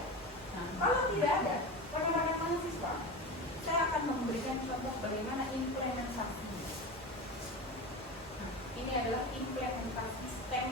Nah, kalau tidak ada, rekan-rekan mahasiswa, saya akan memberikan contoh bagaimana implementasinya. Nah, ini adalah implementasi STEM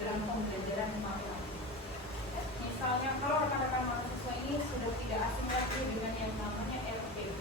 dalam pembelajaran matematika. Misalnya, kalau rekan-rekan mahasiswa ini sudah tidak asing lagi dengan yang namanya RPP.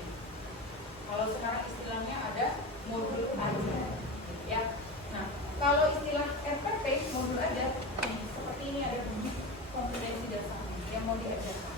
Kalau sekarang istilahnya ada modul ajar, ya. Nah, kalau istilah RPP modul ajar, seperti ini ada kompetensi dasar yang mau diajarkan.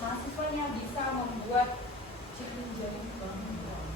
Mahasiswanya bisa membuat jaring bangunan.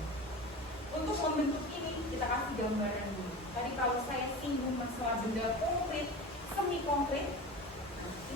Untuk membentuk ini kita kasih gambaran dulu. Tadi kalau saya singgung masalah benda konkret, semi konkret,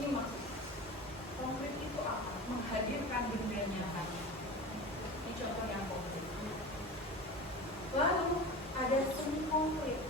ini maksudnya konkret itu apa? Menghadirkan benda nyata. Ini contoh yang konkret. Lalu ada semi konkret.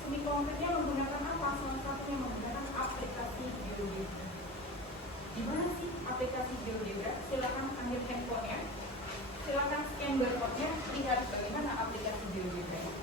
Semi konkretnya menggunakan apa? Salah satunya menggunakan aplikasi GeoGebra. Di mana sih aplikasi GeoGebra? Silakan ambil handphonenya, silakan scan barcode-nya, lihat bagaimana aplikasi GeoGebra.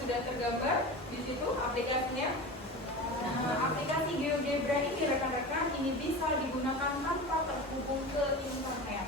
Sudah tergambar di situ aplikasinya. Nah, aplikasi GeoGebra ini rekan-rekan ini bisa digunakan tanpa terhubung ke internet.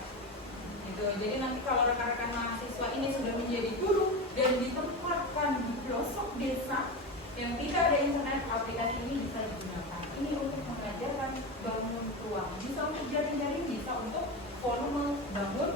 Gitu. Jadi nanti kalau rekan-rekan mahasiswa ini sudah menjadi guru dan ditempatkan di pelosok desa yang tidak ada internet, aplikasi ini bisa digunakan. Ini untuk mengajarkan bangun ruang, bisa untuk jaring-jaring, bisa untuk volume bangun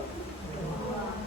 ruang.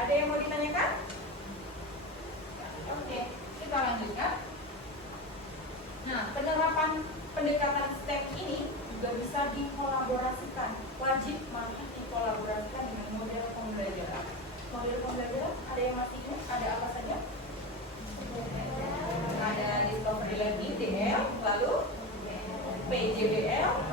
Ada yang mau ditanyakan? Oke, kita lanjutkan.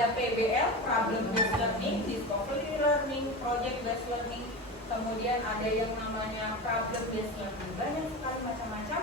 ada PBL, problem based learning, discovery learning, project based learning, kemudian ada yang namanya problem based learning. Banyak sekali macam-macam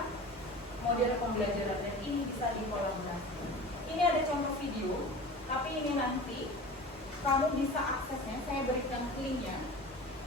model pembelajaran dan ini bisa dikolaborasikan. Ini ada contoh video, tapi ini nanti kamu bisa aksesnya, saya berikan linknya.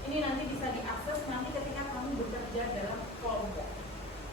Ini nanti bisa diakses nanti ketika kamu bekerja dalam kelompok.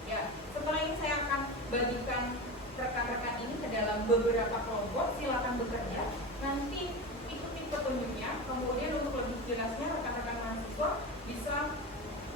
Ya, setelah ini saya akan bagikan rekan-rekan ini ke dalam beberapa kelompok. Silakan bekerja. Nanti ikuti petunjuknya. Kemudian untuk lebih jelasnya rekan-rekan mahasiswa bisa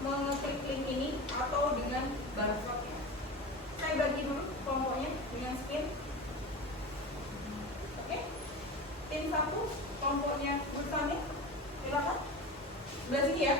mengeklik link ini atau dengan barcode-nya. Saya bagi dulu kelompoknya dengan spin. Oke. Tim 1 kelompoknya Gusani. Silakan. Sebelah sini ya.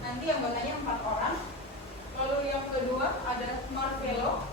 Nanti anggotanya 4 orang. Lalu yang kedua ada Marvelo.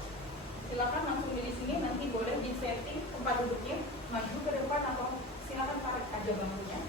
Silakan langsung di sini, nanti boleh disetting tempat duduknya maju ke depan atau silakan tarik aja bangkunya.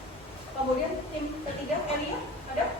Kemudian tim ketiga Elia ada?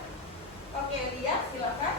Oke Elia, silakan.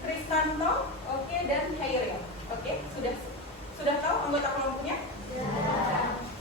Kristanto, oke, dan Hairil. Oke, sudah tahu anggota kelompoknya?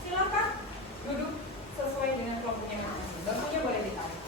Silakan duduk sesuai dengan kelompoknya masing-masing. Bangkunya boleh ditarik.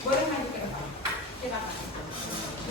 Boleh maju ke depan. Silakan.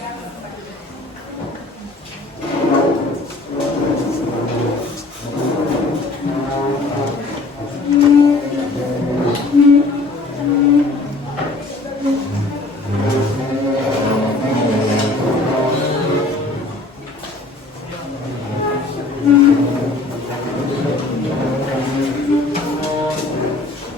Ya, tempat duduk.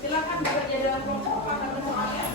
Silakan bekerja dalam kelompok pada semuanya.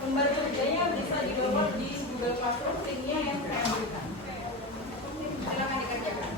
Lembar kerjanya bisa didownload di Google Classroom, linknya yang saya berikan. Silakan dikerjakan.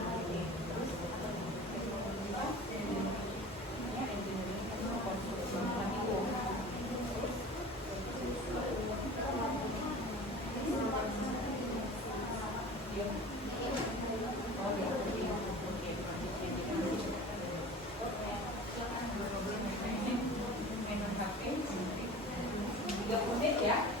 ya.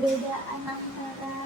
perbedaan antara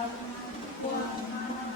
Jadi teman-teman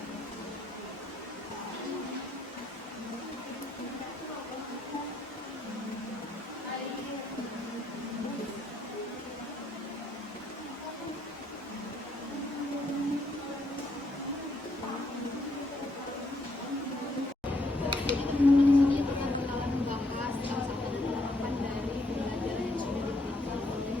di sini kita bakalan membahas salah satu penerapan dari pembelajaran yang sudah diberikan oleh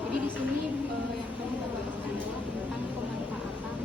Jadi di sini yang akan kita bahas adalah tentang pemanfaatan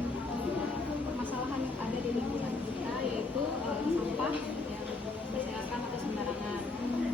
permasalahan yang ada di lingkungan kita, yaitu sampah yang berserakan atau sembarangan.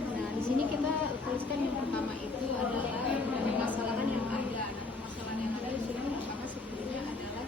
Nah, di sini kita tuliskan yang pertama itu adalah permasalahan yang ada. Nah, permasalahan yang ada di sini pertama sebetulnya adalah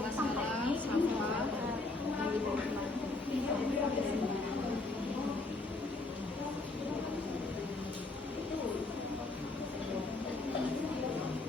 masalah sampah di lingkungan.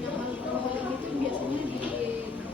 Nah, hal ini tuh biasanya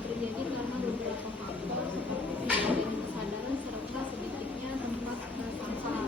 terjadi karena beberapa faktor seperti adanya kesadaran serta sedikitnya tempat sampah.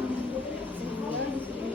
Sehingga di sini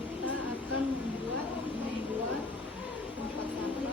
kita akan membuat tempat sampah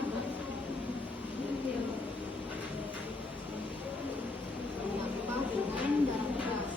sampah dengan barang bekas.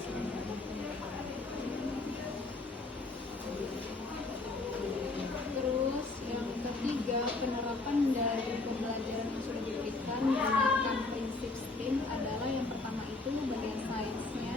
Terus yang ketiga, penerapan dari pembelajaran yang sudah diberikan menggunakan prinsip STEAM adalah yang pertama itu bagian sainsnya.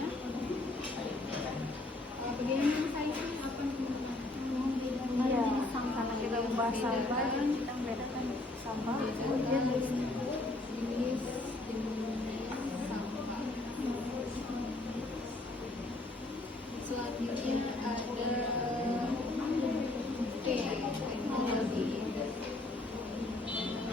Bagian sainsnya apa teman-teman? Iya, karena kita membahas sampah, kita membedakan sampah, kemudian jenis sampah. Selanjutnya ada teknologi.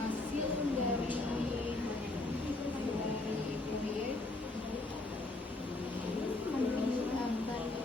Hasil dari proyek akan digunakan dan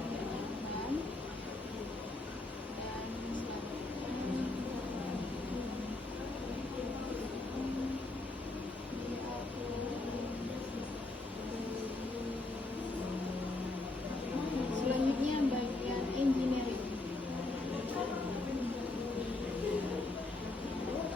selanjutnya bagian engineering.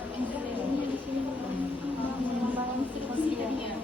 Engineeringnya di sini membangun subsidinya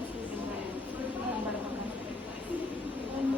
pembuatan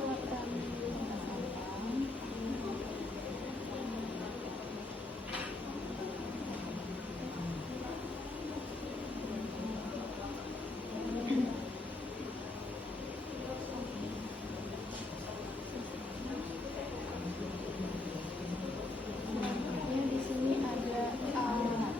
di sini ada alat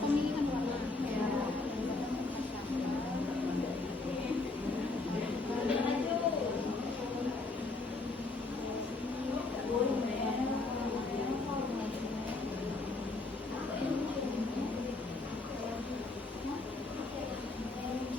pemilihan warna ya.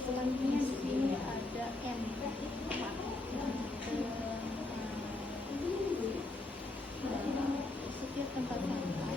Selanjutnya di sini ada N. Setiap tempat sampah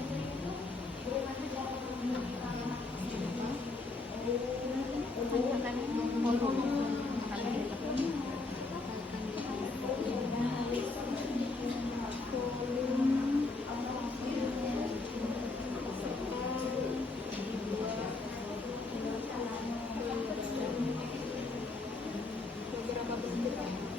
beberapa bentuk.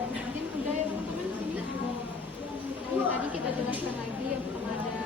Mungkin udah ya teman-teman ini. Tadi kita jelaskan lagi yang pertama ada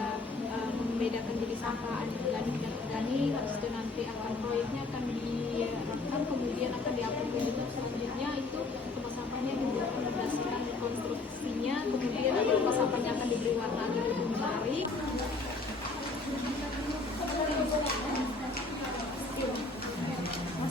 membedakan jenis sampah organik dan organik. Habis itu nanti akan proyeknya akan direkam, kemudian akan diupload ke YouTube. Selanjutnya itu rumah sampahnya dibuat berdasarkan konstruksinya, kemudian nanti rumah sampahnya akan diberi warna agar lebih menarik.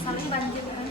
masalahnya banjir kan.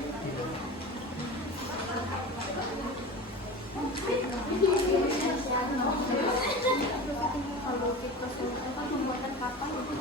Kalau kita kan pembuatan kapal itu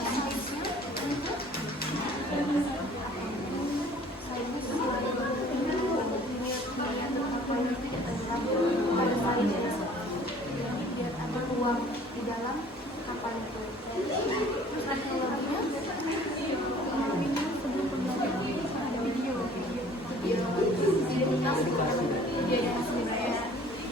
sainsnya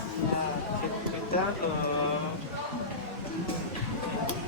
kita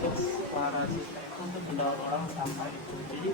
untuk para siswa itu untuk mendaur ulang sampah itu. Jadi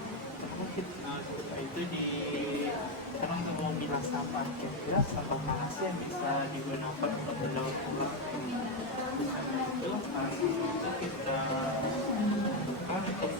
mungkin siswa itu di karena untuk memilah sampah, kira-kira sampah mana sih yang bisa digunakan untuk mendaur ulang? Karena itu siswa itu kita kan untuk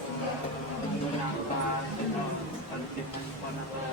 menggunakan channel seperti handphone atau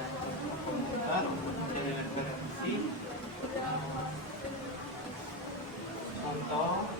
komputer untuk menjalankan verifikasi contoh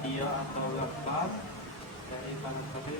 video atau gambar dari kategori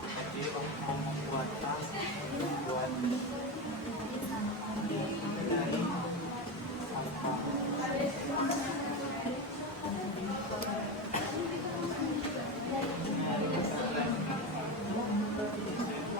seperti mau membuat tas, membuat dari sampah.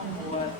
Membuat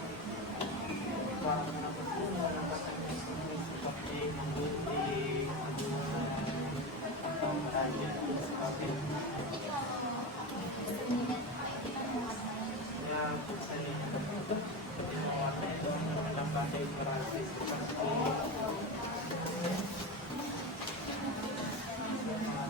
seperti menggunting, atau merajut sebagainya. Ya, saya mewarnai dan menambah dekorasi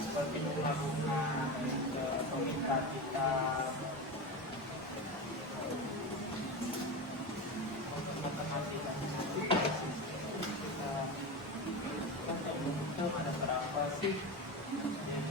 seperti bunga-bunga atau hitam untuk matematikanya nanti kita untuk ada berapa sih yang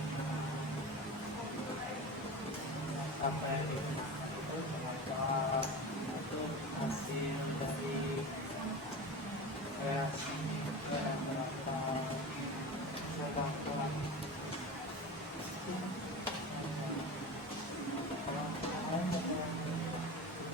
apa yang digunakan itu mengapa itu hasil dari kreasi yang berapa melakukan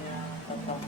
yang tetap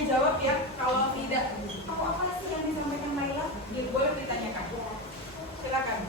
semuanya jawab ya. Kalau tidak, apa sih yang disampaikan Laila? Ya, boleh ditanyakan. Silakan.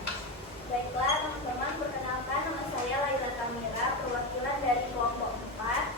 Baiklah teman-teman, perkenalkan nama saya Laila Kamira, perwakilan dari kelompok 4.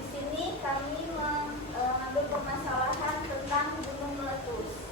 Di sini kami mengambil permasalahan tentang gunung meletus.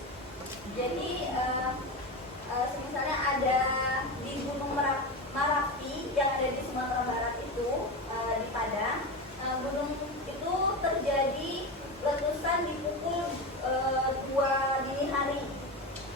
Jadi misalnya ada di Gunung Merapi yang ada di Sumatera Barat itu, di Padang. Gunung itu terjadi letusan di pukul 2 dini hari.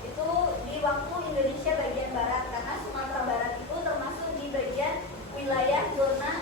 Itu di waktu Indonesia bagian barat, karena Sumatera Barat itu termasuk di bagian wilayah zona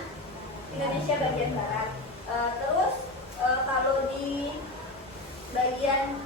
Indonesia bagian barat. Terus kalau di bagian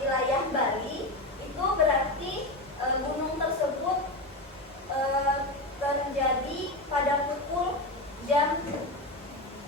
wilayah Bali itu berarti gunung tersebut terjadi pada pukul jam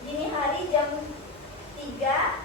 dini hari jam 3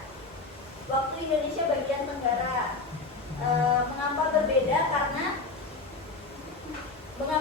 waktu Indonesia bagian tenggara. Mengapa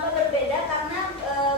berbeda? Karena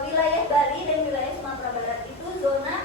wilayah Bali dan wilayah Sumatera Barat itu zona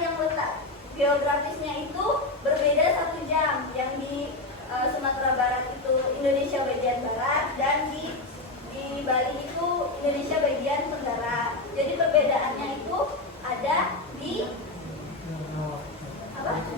yang letak geografisnya itu berbeda 1 jam. Yang di Sumatera Barat itu Indonesia bagian barat, dan di Bali itu Indonesia bagian tenggara. Jadi perbedaannya itu ada di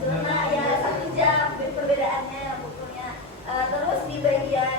zona ya 1 jam perbedaannya pokoknya. Terus di bagian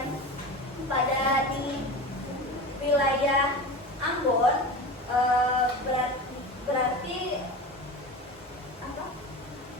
di wilayah Ambon berarti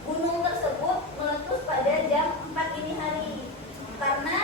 gunung tersebut meletus pada jam 4 dini hari, karena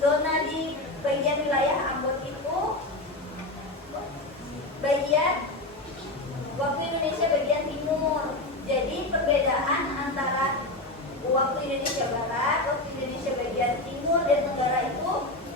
zona di bagian wilayah Ambon itu bagian waktu Indonesia bagian timur. Jadi perbedaan antara waktu Indonesia Barat, waktu Indonesia bagian timur dan tenggara itu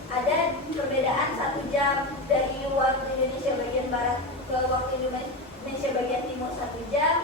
ada perbedaan 1 jam. Dari waktu Indonesia bagian barat ke waktu Indonesia bagian timur 1 jam,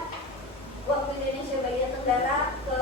waktu Indonesia bagian tenggara ke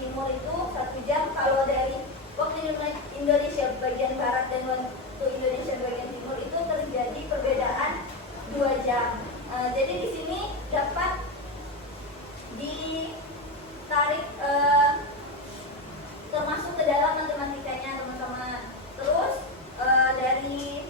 timur itu 1 jam. Kalau dari waktu Indonesia bagian barat dan waktu Indonesia bagian timur itu terjadi perbedaan 2 jam. Jadi di sini dapat ditarik termasuk ke dalam matematikanya teman-teman. Terus dari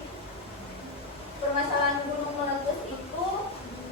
permasalahan gunung meletus itu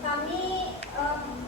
kami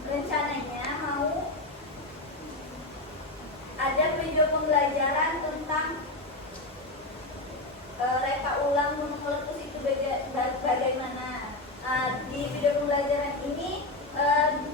rencananya mau ada video pembelajaran tentang reka ulang gunung meletus itu bagaimana. Di video pembelajaran ini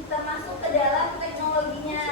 termasuk ke dalam teknologinya.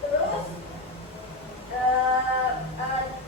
Terus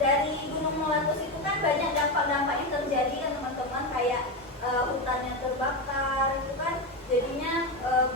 dari gunung meletus itu kan banyak dampak-dampak yang terjadi kan teman-teman, kayak hutannya terbakar itu kan jadinya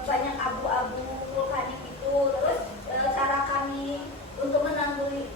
banyak abu-abu vulkanik itu. Terus cara kami untuk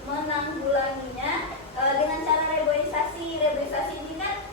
menanggulanginya dengan cara reboisasi. Reboisasi ini kan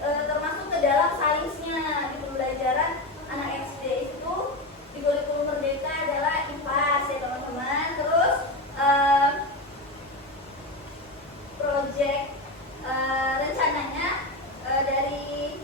termasuk ke dalam sainsnya di pembelajaran anak SD itu di kurikulum merdeka adalah IPAS ya teman-teman. Terus proyek rencananya dari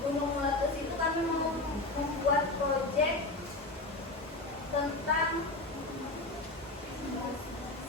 gunung meletus itu kami mau membuat proyek tentang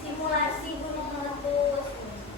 simulasi gunung meletus.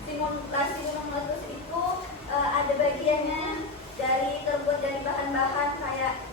Simulasi gunung meletus itu ada bagiannya terbuat dari bahan-bahan kayak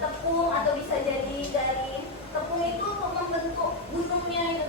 tepung, atau bisa jadi dari tepung itu untuk membentuk gunungnya itu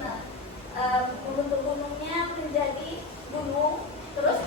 membentuk gunungnya menjadi gunung. Terus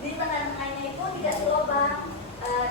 di tengah-tengahnya itu dikasih lubang.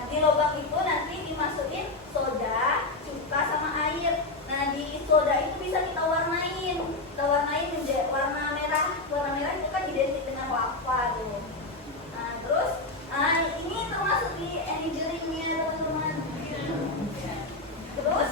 Di lubang itu nanti dimasukin soda, cuka sama air. Nah di soda itu bisa kita warnain menjadi warna merah. Warna merah itu kan identik dengan lava tuh. Nah terus ini termasuk di engineeringnya teman-teman. Terus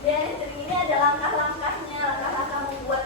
di engineering ini ada langkah-langkahnya, langkah-langkah membuat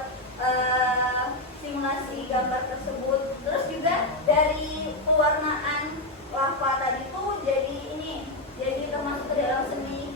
simulasi gambar tersebut. Terus juga dari pewarnaan lava tadi tuh jadi termasuk ke dalam seni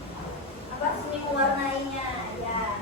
mewarnainya ya.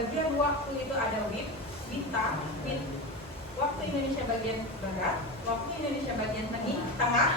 bagian waktu itu ada WIB, WITA, waktu Indonesia bagian barat, waktu Indonesia bagian tengah,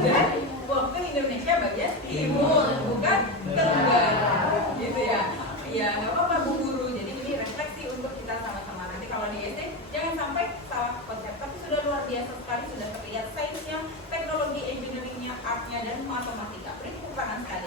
dan waktu Indonesia bagian timur, bukan tenggara, gitu ya. Ya nggak apa-apa Bu Guru. Jadi ini refleksi untuk kita sama-sama. Nanti kalau di SD jangan sampai salah konsep. Tapi sudah luar biasa sekali, sudah terlihat sainsnya, teknologi, engineeringnya, artnya, dan matematika. Beri tepuk tangan sekali.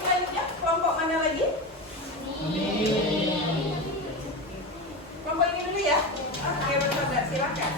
Selanjutnya kelompok mana lagi? Kelompok ini dulu ya. Oke, bersaudara, silakan.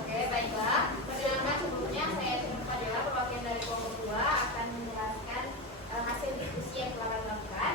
Oke, baiklah. Perkenalkan sebelumnya saya Timur Fadela, perwakilan dari kelompok 2 akan menjelaskan hasil diskusi yang telah kami lakukan.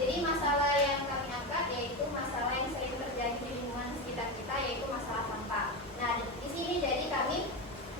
Jadi masalah yang kami angkat yaitu masalah yang sering terjadi di lingkungan sekitar kita, yaitu masalah sampah. Nah, di sini jadi kami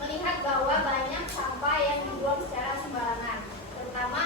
melihat bahwa banyak sampah yang dibuang secara sembarangan. Terutama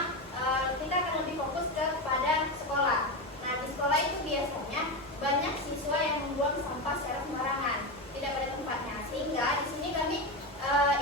kita akan lebih fokus kepada sekolah. Nah, di sekolah itu biasanya banyak siswa yang membuang sampah secara sembarangan, tidak pada tempatnya. Sehingga di sini kami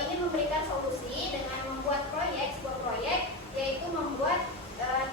ingin memberikan solusi dengan membuat sebuah proyek, yaitu membuat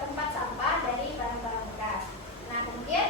tempat sampah dari barang-barang bekas. Nah, kemudian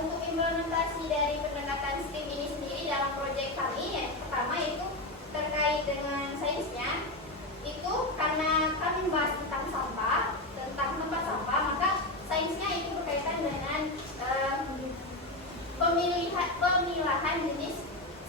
untuk implementasi dari pendekatan STEAM ini sendiri dalam proyek kami, yang pertama yaitu terkait dengan sainsnya. Itu karena kami membahas tentang sampah, tentang tempat sampah, maka sainsnya itu berkaitan dengan pemilahan jenis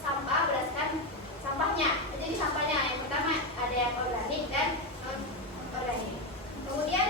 sampah berdasarkan sampahnya. Jadi sampahnya yang pertama ada yang organik dan non organik. Kemudian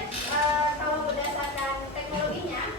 kalau berdasarkan teknologinya,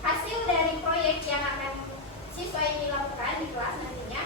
hasil dari proyek yang akan siswa ini lakukan di kelas nantinya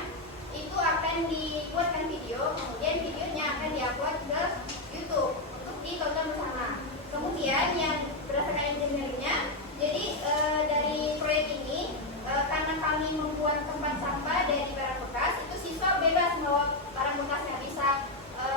itu akan dibuatkan video, kemudian videonya akan diupload ke YouTube untuk ditonton bersama. Kemudian yang berdasarkan engineeringnya, jadi dari proyek ini karena kami membuat tempat sampah dari barang bekas, itu siswa bebas membawa barang bekasnya, bisa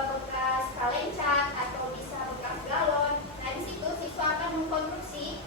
bekas kalencat atau bisa bekas galon. Nah, di situ siswa akan mengkonstruksi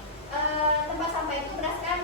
tempat sampah itu berdasarkan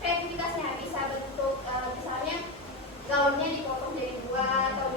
kreativitasnya, bisa bentuk misalnya galonnya dipotong jadi 2 atau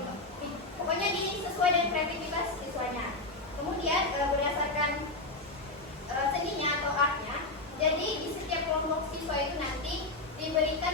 pokoknya sesuai dengan kreativitas siswanya. Kemudian berdasarkan seninya atau artnya, jadi di setiap kelompok siswa itu nanti diberikan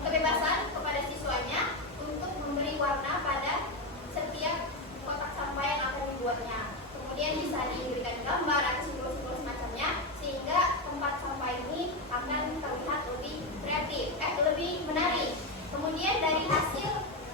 kebebasan kepada siswanya untuk memberi warna pada setiap kotak sampah yang akan dibuatnya. Kemudian bisa diberikan gambar atau simbol-simbol semacamnya, sehingga tempat sampah ini akan terlihat lebih kreatif, lebih menarik. Kemudian dari hasil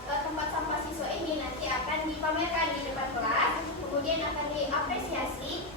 tempat sampah siswa ini nanti akan dipamerkan di depan kelas, kemudian akan diapresiasi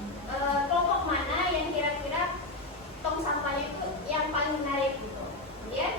kelompok mana yang kira-kira tong sampahnya itu yang paling menarik gitu. Kemudian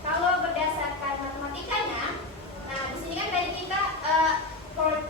kalau berdasarkan matematikanya, nah di sini kan tadi kita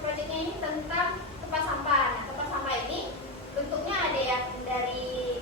proyeknya ini tentang tempat sampah. Nah, tempat sampah ini bentuknya ada yang dari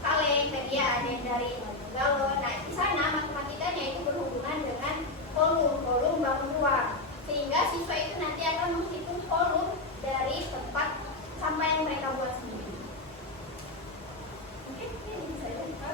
kaleng, tadi ya, ada yang dari galon. Nah, di sana matematikanya itu berhubungan dengan volume bangun ruang, sehingga siswa itu nanti akan menghitung volume dari tempat sampah yang mereka buat sendiri.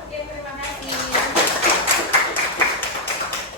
Oke, terima kasih.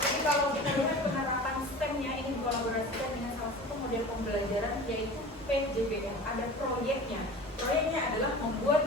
Jadi kalau kita lihat penerapan STEM-nya ini dikolaborasikan dengan salah satu model pembelajaran yaitu PJBM. Ada proyeknya. Proyeknya adalah membuat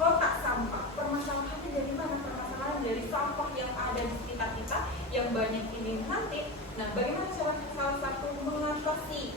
kotak sampah. Permasalahannya dari mana? Permasalahan dari sampah yang ada di sekitar kita yang banyak ini nanti. Nah, bagaimana cara salah satu mengatasi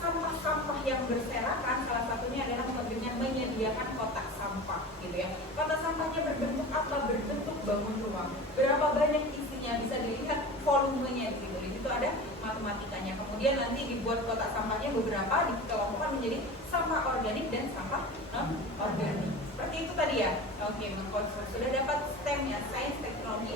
sampah-sampah yang berserakan? Salah satunya adalah dengan menyediakan kotak sampah, gitu ya. Kotak sampahnya berbentuk apa? Berbentuk bangun ruang. Berapa banyak isinya? Bisa dilihat volumenya gitu. Di situ ada matematikanya. Kemudian nanti dibuat kotak sampahnya beberapa, dikelompokkan menjadi sampah organik dan sampah non organik. Seperti itu tadi ya. Oke, mengkonstruksi. Sudah dapat STEM-nya, sains, teknologi,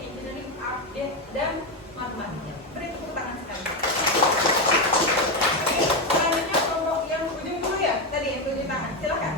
engineering, art, dan matematika. Beri tepuk tangan sekali. Oke, selanjutnya kelompok yang ujung dulu ya. Tadi yang 7 tangan. Silakan.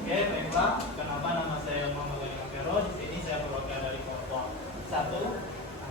Oke, baiklah. Kenapa nama saya Muhammad Vero? Di sini saya perwakilan dari kelompok 1.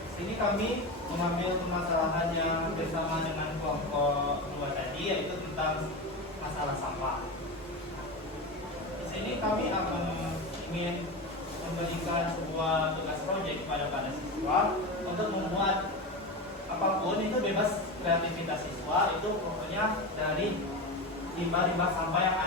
Di sini kami mengambil permasalahan yang bersama dengan kelompok 2 tadi, yaitu tentang masalah sampah.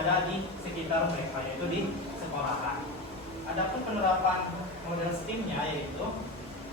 ada di sekitar mereka, yaitu di sekolahan. Adapun penerapan model STEAM-nya yaitu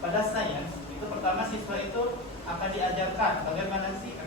pada sains itu pertama siswa itu akan diajarkan bagaimana sih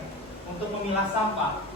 untuk memilah sampah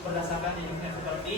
berdasarkan jenisnya seperti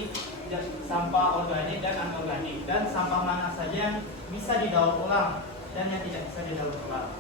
sampah organik dan anorganik, dan sampah mana saja yang bisa didaur ulang dan yang tidak bisa didaur ulang.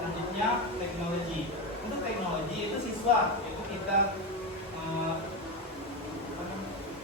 Selanjutnya teknologi. Untuk teknologi itu siswa itu kita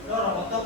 dorong untuk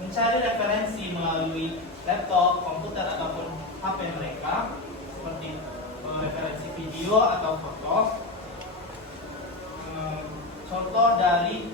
mencari referensi melalui laptop, komputer ataupun HP mereka, seperti referensi video atau foto. Contoh dari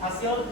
hasil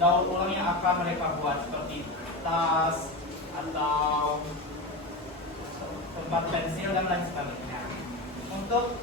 daur ulang yang akan mereka buat seperti tas atau tempat pensil dan lain sebagainya. Untuk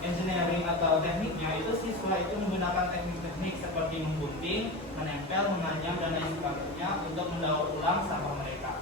engineering atau tekniknya itu siswa itu menggunakan teknik-teknik seperti memgunting, menempel, menganyam dan lain sebagainya untuk mendaur ulang sampah mereka.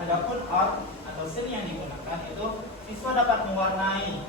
Adapun art atau seni yang digunakan itu siswa dapat mewarnai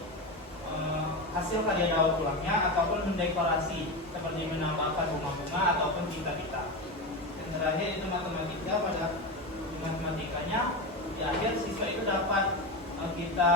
hasil karya daur ulangnya ataupun mendekorasi seperti menambahkan bunga-bunga ataupun tinta-tinta. Dan terakhir itu matematika. Pada matematikanya di akhir siswa itu dapat kita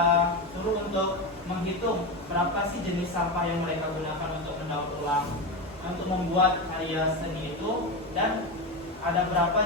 suruh untuk menghitung berapa sih jenis sampah yang mereka gunakan untuk mendaur ulang, untuk membuat karya seni itu, dan ada berapa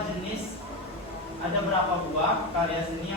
buah karya seni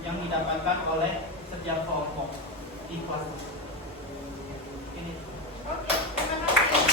yang didapatkan oleh setiap kelompok di kelas tersebut. Ini. Oke, terima kasih.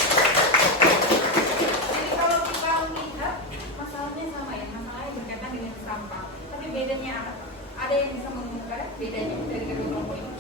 Jadi kalau kita lihat masalahnya sama ya, masalahnya berkaitan dengan sampah. Tapi bedanya apa? Ada yang bisa mengungkap bedanya dari kedua kelompok ini?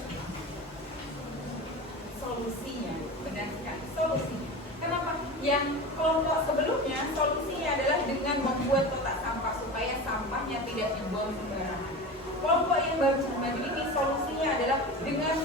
Solusinya, benar sekali, solusinya. Kenapa? Yang kelompok sebelumnya solusinya adalah dengan membuat kotak sampah supaya sampahnya tidak dibuang sembarangan. Kelompok yang baru maju ini solusinya adalah dengan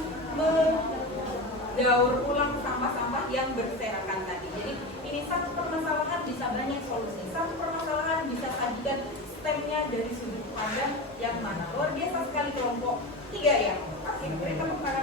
daur ulang sampah-sampah yang berserakan tadi. Jadi ini satu permasalahan bisa banyak solusi. Satu permasalahan bisa sajikan stemnya dari sudut pandang yang mana. Luar biasa sekali kelompok 3 ya. Oke, beri tepuk tangan.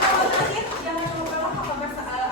Kalau terakhir jangan lupa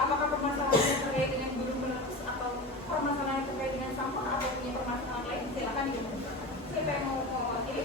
apakah permasalahannya terkait dengan guru penerus atau permasalahannya terkait dengan sampah atau punya permasalahan lain, silakan diumumkan. Siapa yang mau mewakili?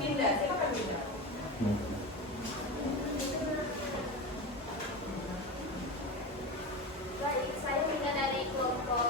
Binda, silakan Binda. Baik, saya Binda dari kelompok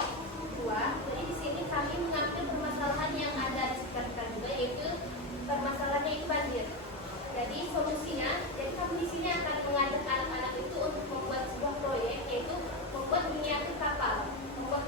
2. Jadi di sini kami mengambil permasalahan yang ada di sekitar kita juga, yaitu permasalahannya itu banjir. Jadi solusinya, jadi kami di sini akan mengajak anak-anak itu untuk membuat sebuah proyek, yaitu membuat miniatur kapal untuk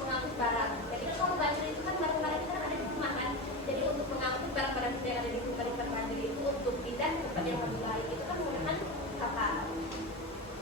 mengangkut barang. Jadi kalau banjir itu kan barang-barang kita ada di rumah kan. Jadi untuk mengangkut barang-barang yang ada di rumah di banjir itu untuk pindah ke tempat yang lebih baik itu kan menggunakan kapal.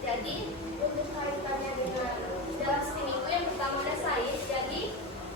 Jadi untuk kaitannya dengan dalam STEM itu yang pertama ada sains. Jadi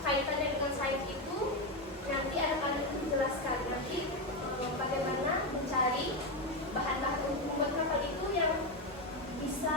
kaitannya dengan sains itu nanti anak-anak itu menjelaskan nanti bagaimana mencari bahan-bahan untuk membuat kapal itu yang bisa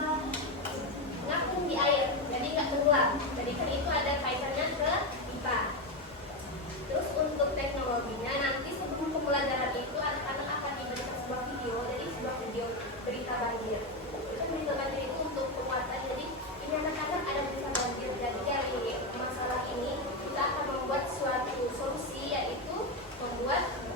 ngapung di air, jadi nggak tenggelam. Jadi kan itu ada kaitannya ke IPA. Terus untuk teknologinya nanti sebelum pembelajaran itu anak-anak akan diberikan sebuah video, jadi sebuah video berita banjir. Itu berita banjir itu untuk penguatan. Jadi ini anak-anak ada berita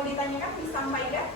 mau ditanyakan, disampaikan?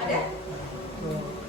Ada?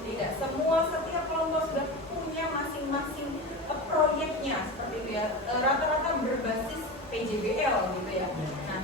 Tidak. Setiap kelompok sudah punya masing-masing proyeknya seperti itu ya. Rata-rata berbasis PJBL gitu ya. Nah,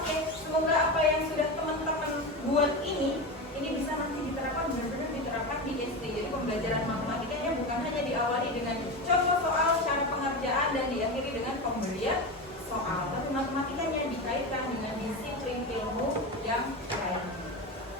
oke. Semoga apa yang sudah teman-teman buat ini bisa nanti diterapkan, benar-benar diterapkan di SD. Jadi pembelajaran matematikanya bukan hanya diawali dengan contoh soal, cara pengerjaan, dan diakhiri dengan pemberian soal, tapi matematikanya dikaitkan dengan disiplin ilmu yang lain.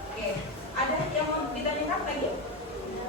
Oke, ada yang mau ditanyakan lagi?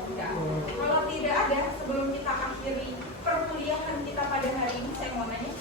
Enggak. Kalau tidak ada, sebelum kita akhiri perkuliahan kita pada hari ini, saya mau nanya,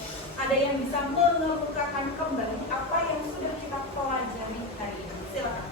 ada yang bisa mengemukakan kembali apa yang sudah kita pelajari hari ini? Silakan.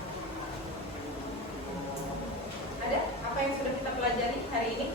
Ada? Apa yang sudah kita pelajari hari ini?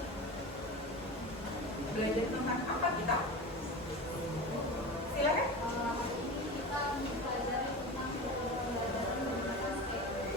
Belajar tentang apa kita? Silakan.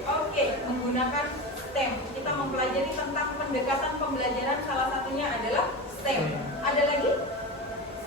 Oke, menggunakan STEM. Kita mempelajari tentang pendekatan pembelajaran, salah satunya adalah STEM. Ada lagi?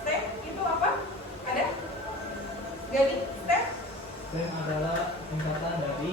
STEM itu apa? Ada? Gali, STEM? STEM adalah singkatan dari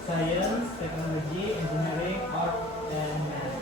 Science, Technology, Engineering, Art, and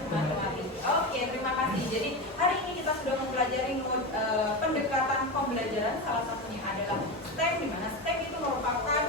Matematik. Oke, terima kasih. Jadi hari ini kita sudah mempelajari pendekatan pembelajaran, salah satunya adalah STEM, di mana STEM itu merupakan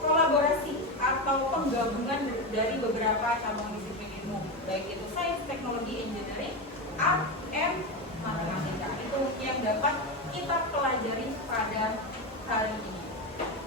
kolaborasi atau penggabungan dari beberapa cabang disiplin ilmu, baik itu Science, Technology, Engineering, Art, and Matematika. Itu yang dapat kita pelajari pada hari ini.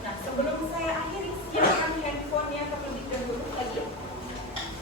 Nah, sebelum saya akhiri, siapkan handphonenya terlebih dahulu lagi.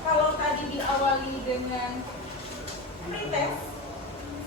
Kalau tadi diawali dengan pretest,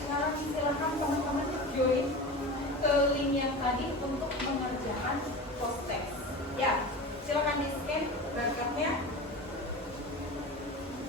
sekarang silakan teman-teman join ke link yang tadi untuk mengerjakan post test. Ya, silakan di scan berangkatnya.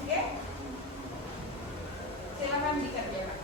Oke, silakan dikerjakan.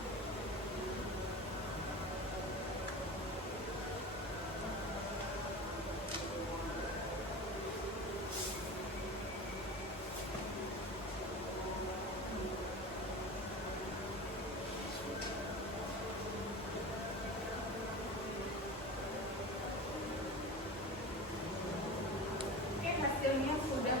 Hasilnya sudah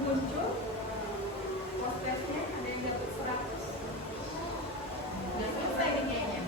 muncul, post testnya ada yang dapat 100. Sudah selesai nih kayaknya.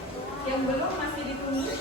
Yang belum masih ditunggu.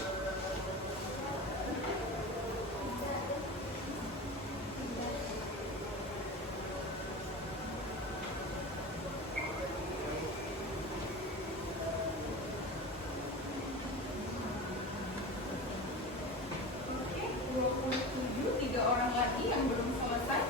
Oke, 27, 3 orang lagi yang belum selesai.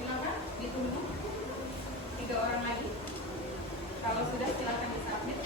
Silakan ditunggu 3 orang lagi. Kalau sudah silakan disubmit.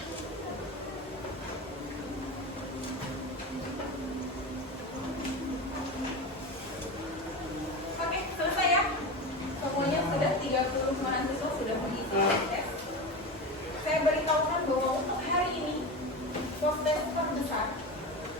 Oke, selesai ya. Semuanya sudah 30 mahasiswa sudah mengisi tes. Saya beritahukan bahwa untuk hari ini post test terbesar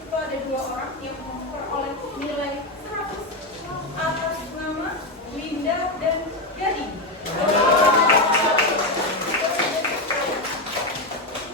itu ada 2 orang yang memperoleh nilai 100 atas nama Winda dan Gading.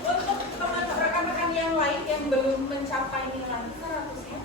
Untuk teman rekan-rekan yang lain yang belum mencapai nilai 100-nya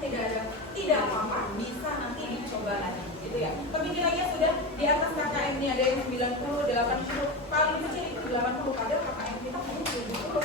tidak apa-apa, bisa nanti dicoba lagi gitu ya. Tapi nilainya sudah di atas KKM ini, ada yang 90, 80, paling kecil itu 80, padahal KKM kita hanya 70.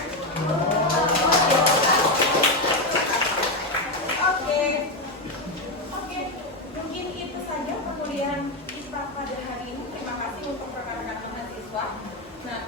Oke, mungkin itu saja perkuliahan kita pada hari ini. Terima kasih untuk rekan-rekan mahasiswa. Nah,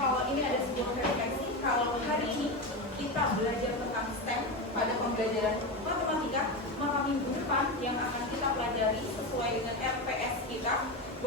kalau ini ada sebuah verifikasi, kalau hari ini kita belajar tentang STEM pada pembelajaran matematika, maka minggu depan yang akan kita pelajari sesuai dengan RPS kita,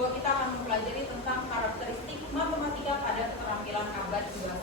bahwa kita akan mempelajari tentang karakteristik matematika pada keterampilan abad 21.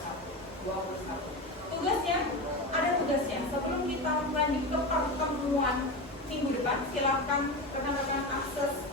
Tugasnya, ada tugasnya. Sebelum kita lanjut ke pertemuan minggu depan, silakan rekan-rekan akses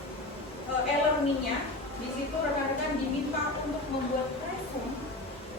e-learningnya. Di situ rekan-rekan diminta untuk membuat resume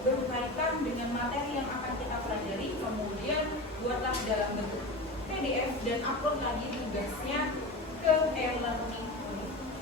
berkaitan dengan materi yang akan kita pelajari, kemudian buatlah dalam bentuk PDF dan upload lagi tugasnya ke e-learning.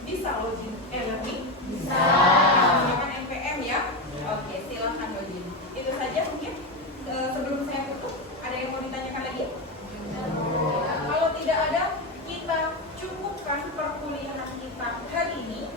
Bisa login e-learning? Bisa. Menggunakan NPM ya? Oke, silahkan login. Itu saja mungkin. Sebelum saya tutup, ada yang mau ditanyakan lagi? Kalau tidak ada, kita cukupkan perkuliahan kita hari ini.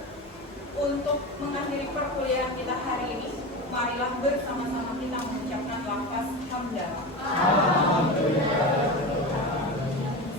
Untuk mengakhiri perkuliahan kita hari ini, marilah bersama-sama kita mengucapkan lafaz hamdalah.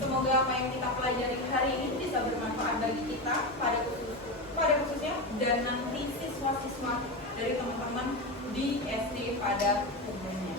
Semoga apa yang kita pelajari hari ini bisa bermanfaat bagi kita pada khususnya dan nanti siswa-siswa dari teman-teman di SD pada umumnya.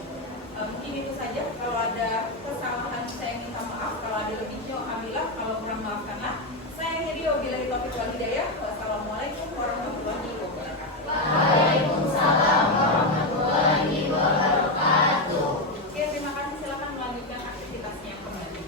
Mungkin itu saja. Kalau ada kesalahan saya minta maaf. Kalau ada lebihnya alhamdulillah. Kalau kurang maafkanlah. Saya akhiri wabillahi taufiq wal hidayah. Wassalamualaikum warahmatullahi wabarakatuh. Waalaikumsalam warahmatullahi wabarakatuh. Oke, terima kasih. Silakan melanjutkan aktivitasnya kembali.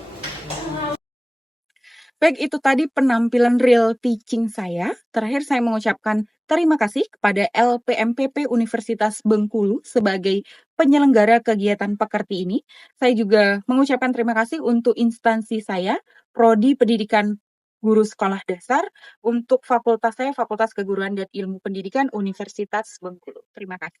Baik, itu tadi penampilan real teaching saya. Terakhir saya mengucapkan terima kasih kepada LPMPP Universitas Bengkulu sebagai penyelenggara kegiatan pekerti ini. Saya juga mengucapkan terima kasih untuk instansi saya, Prodi Pendidikan Guru Sekolah Dasar, untuk fakultas saya, Fakultas Keguruan dan Ilmu Pendidikan Universitas Bengkulu. Terima kasih.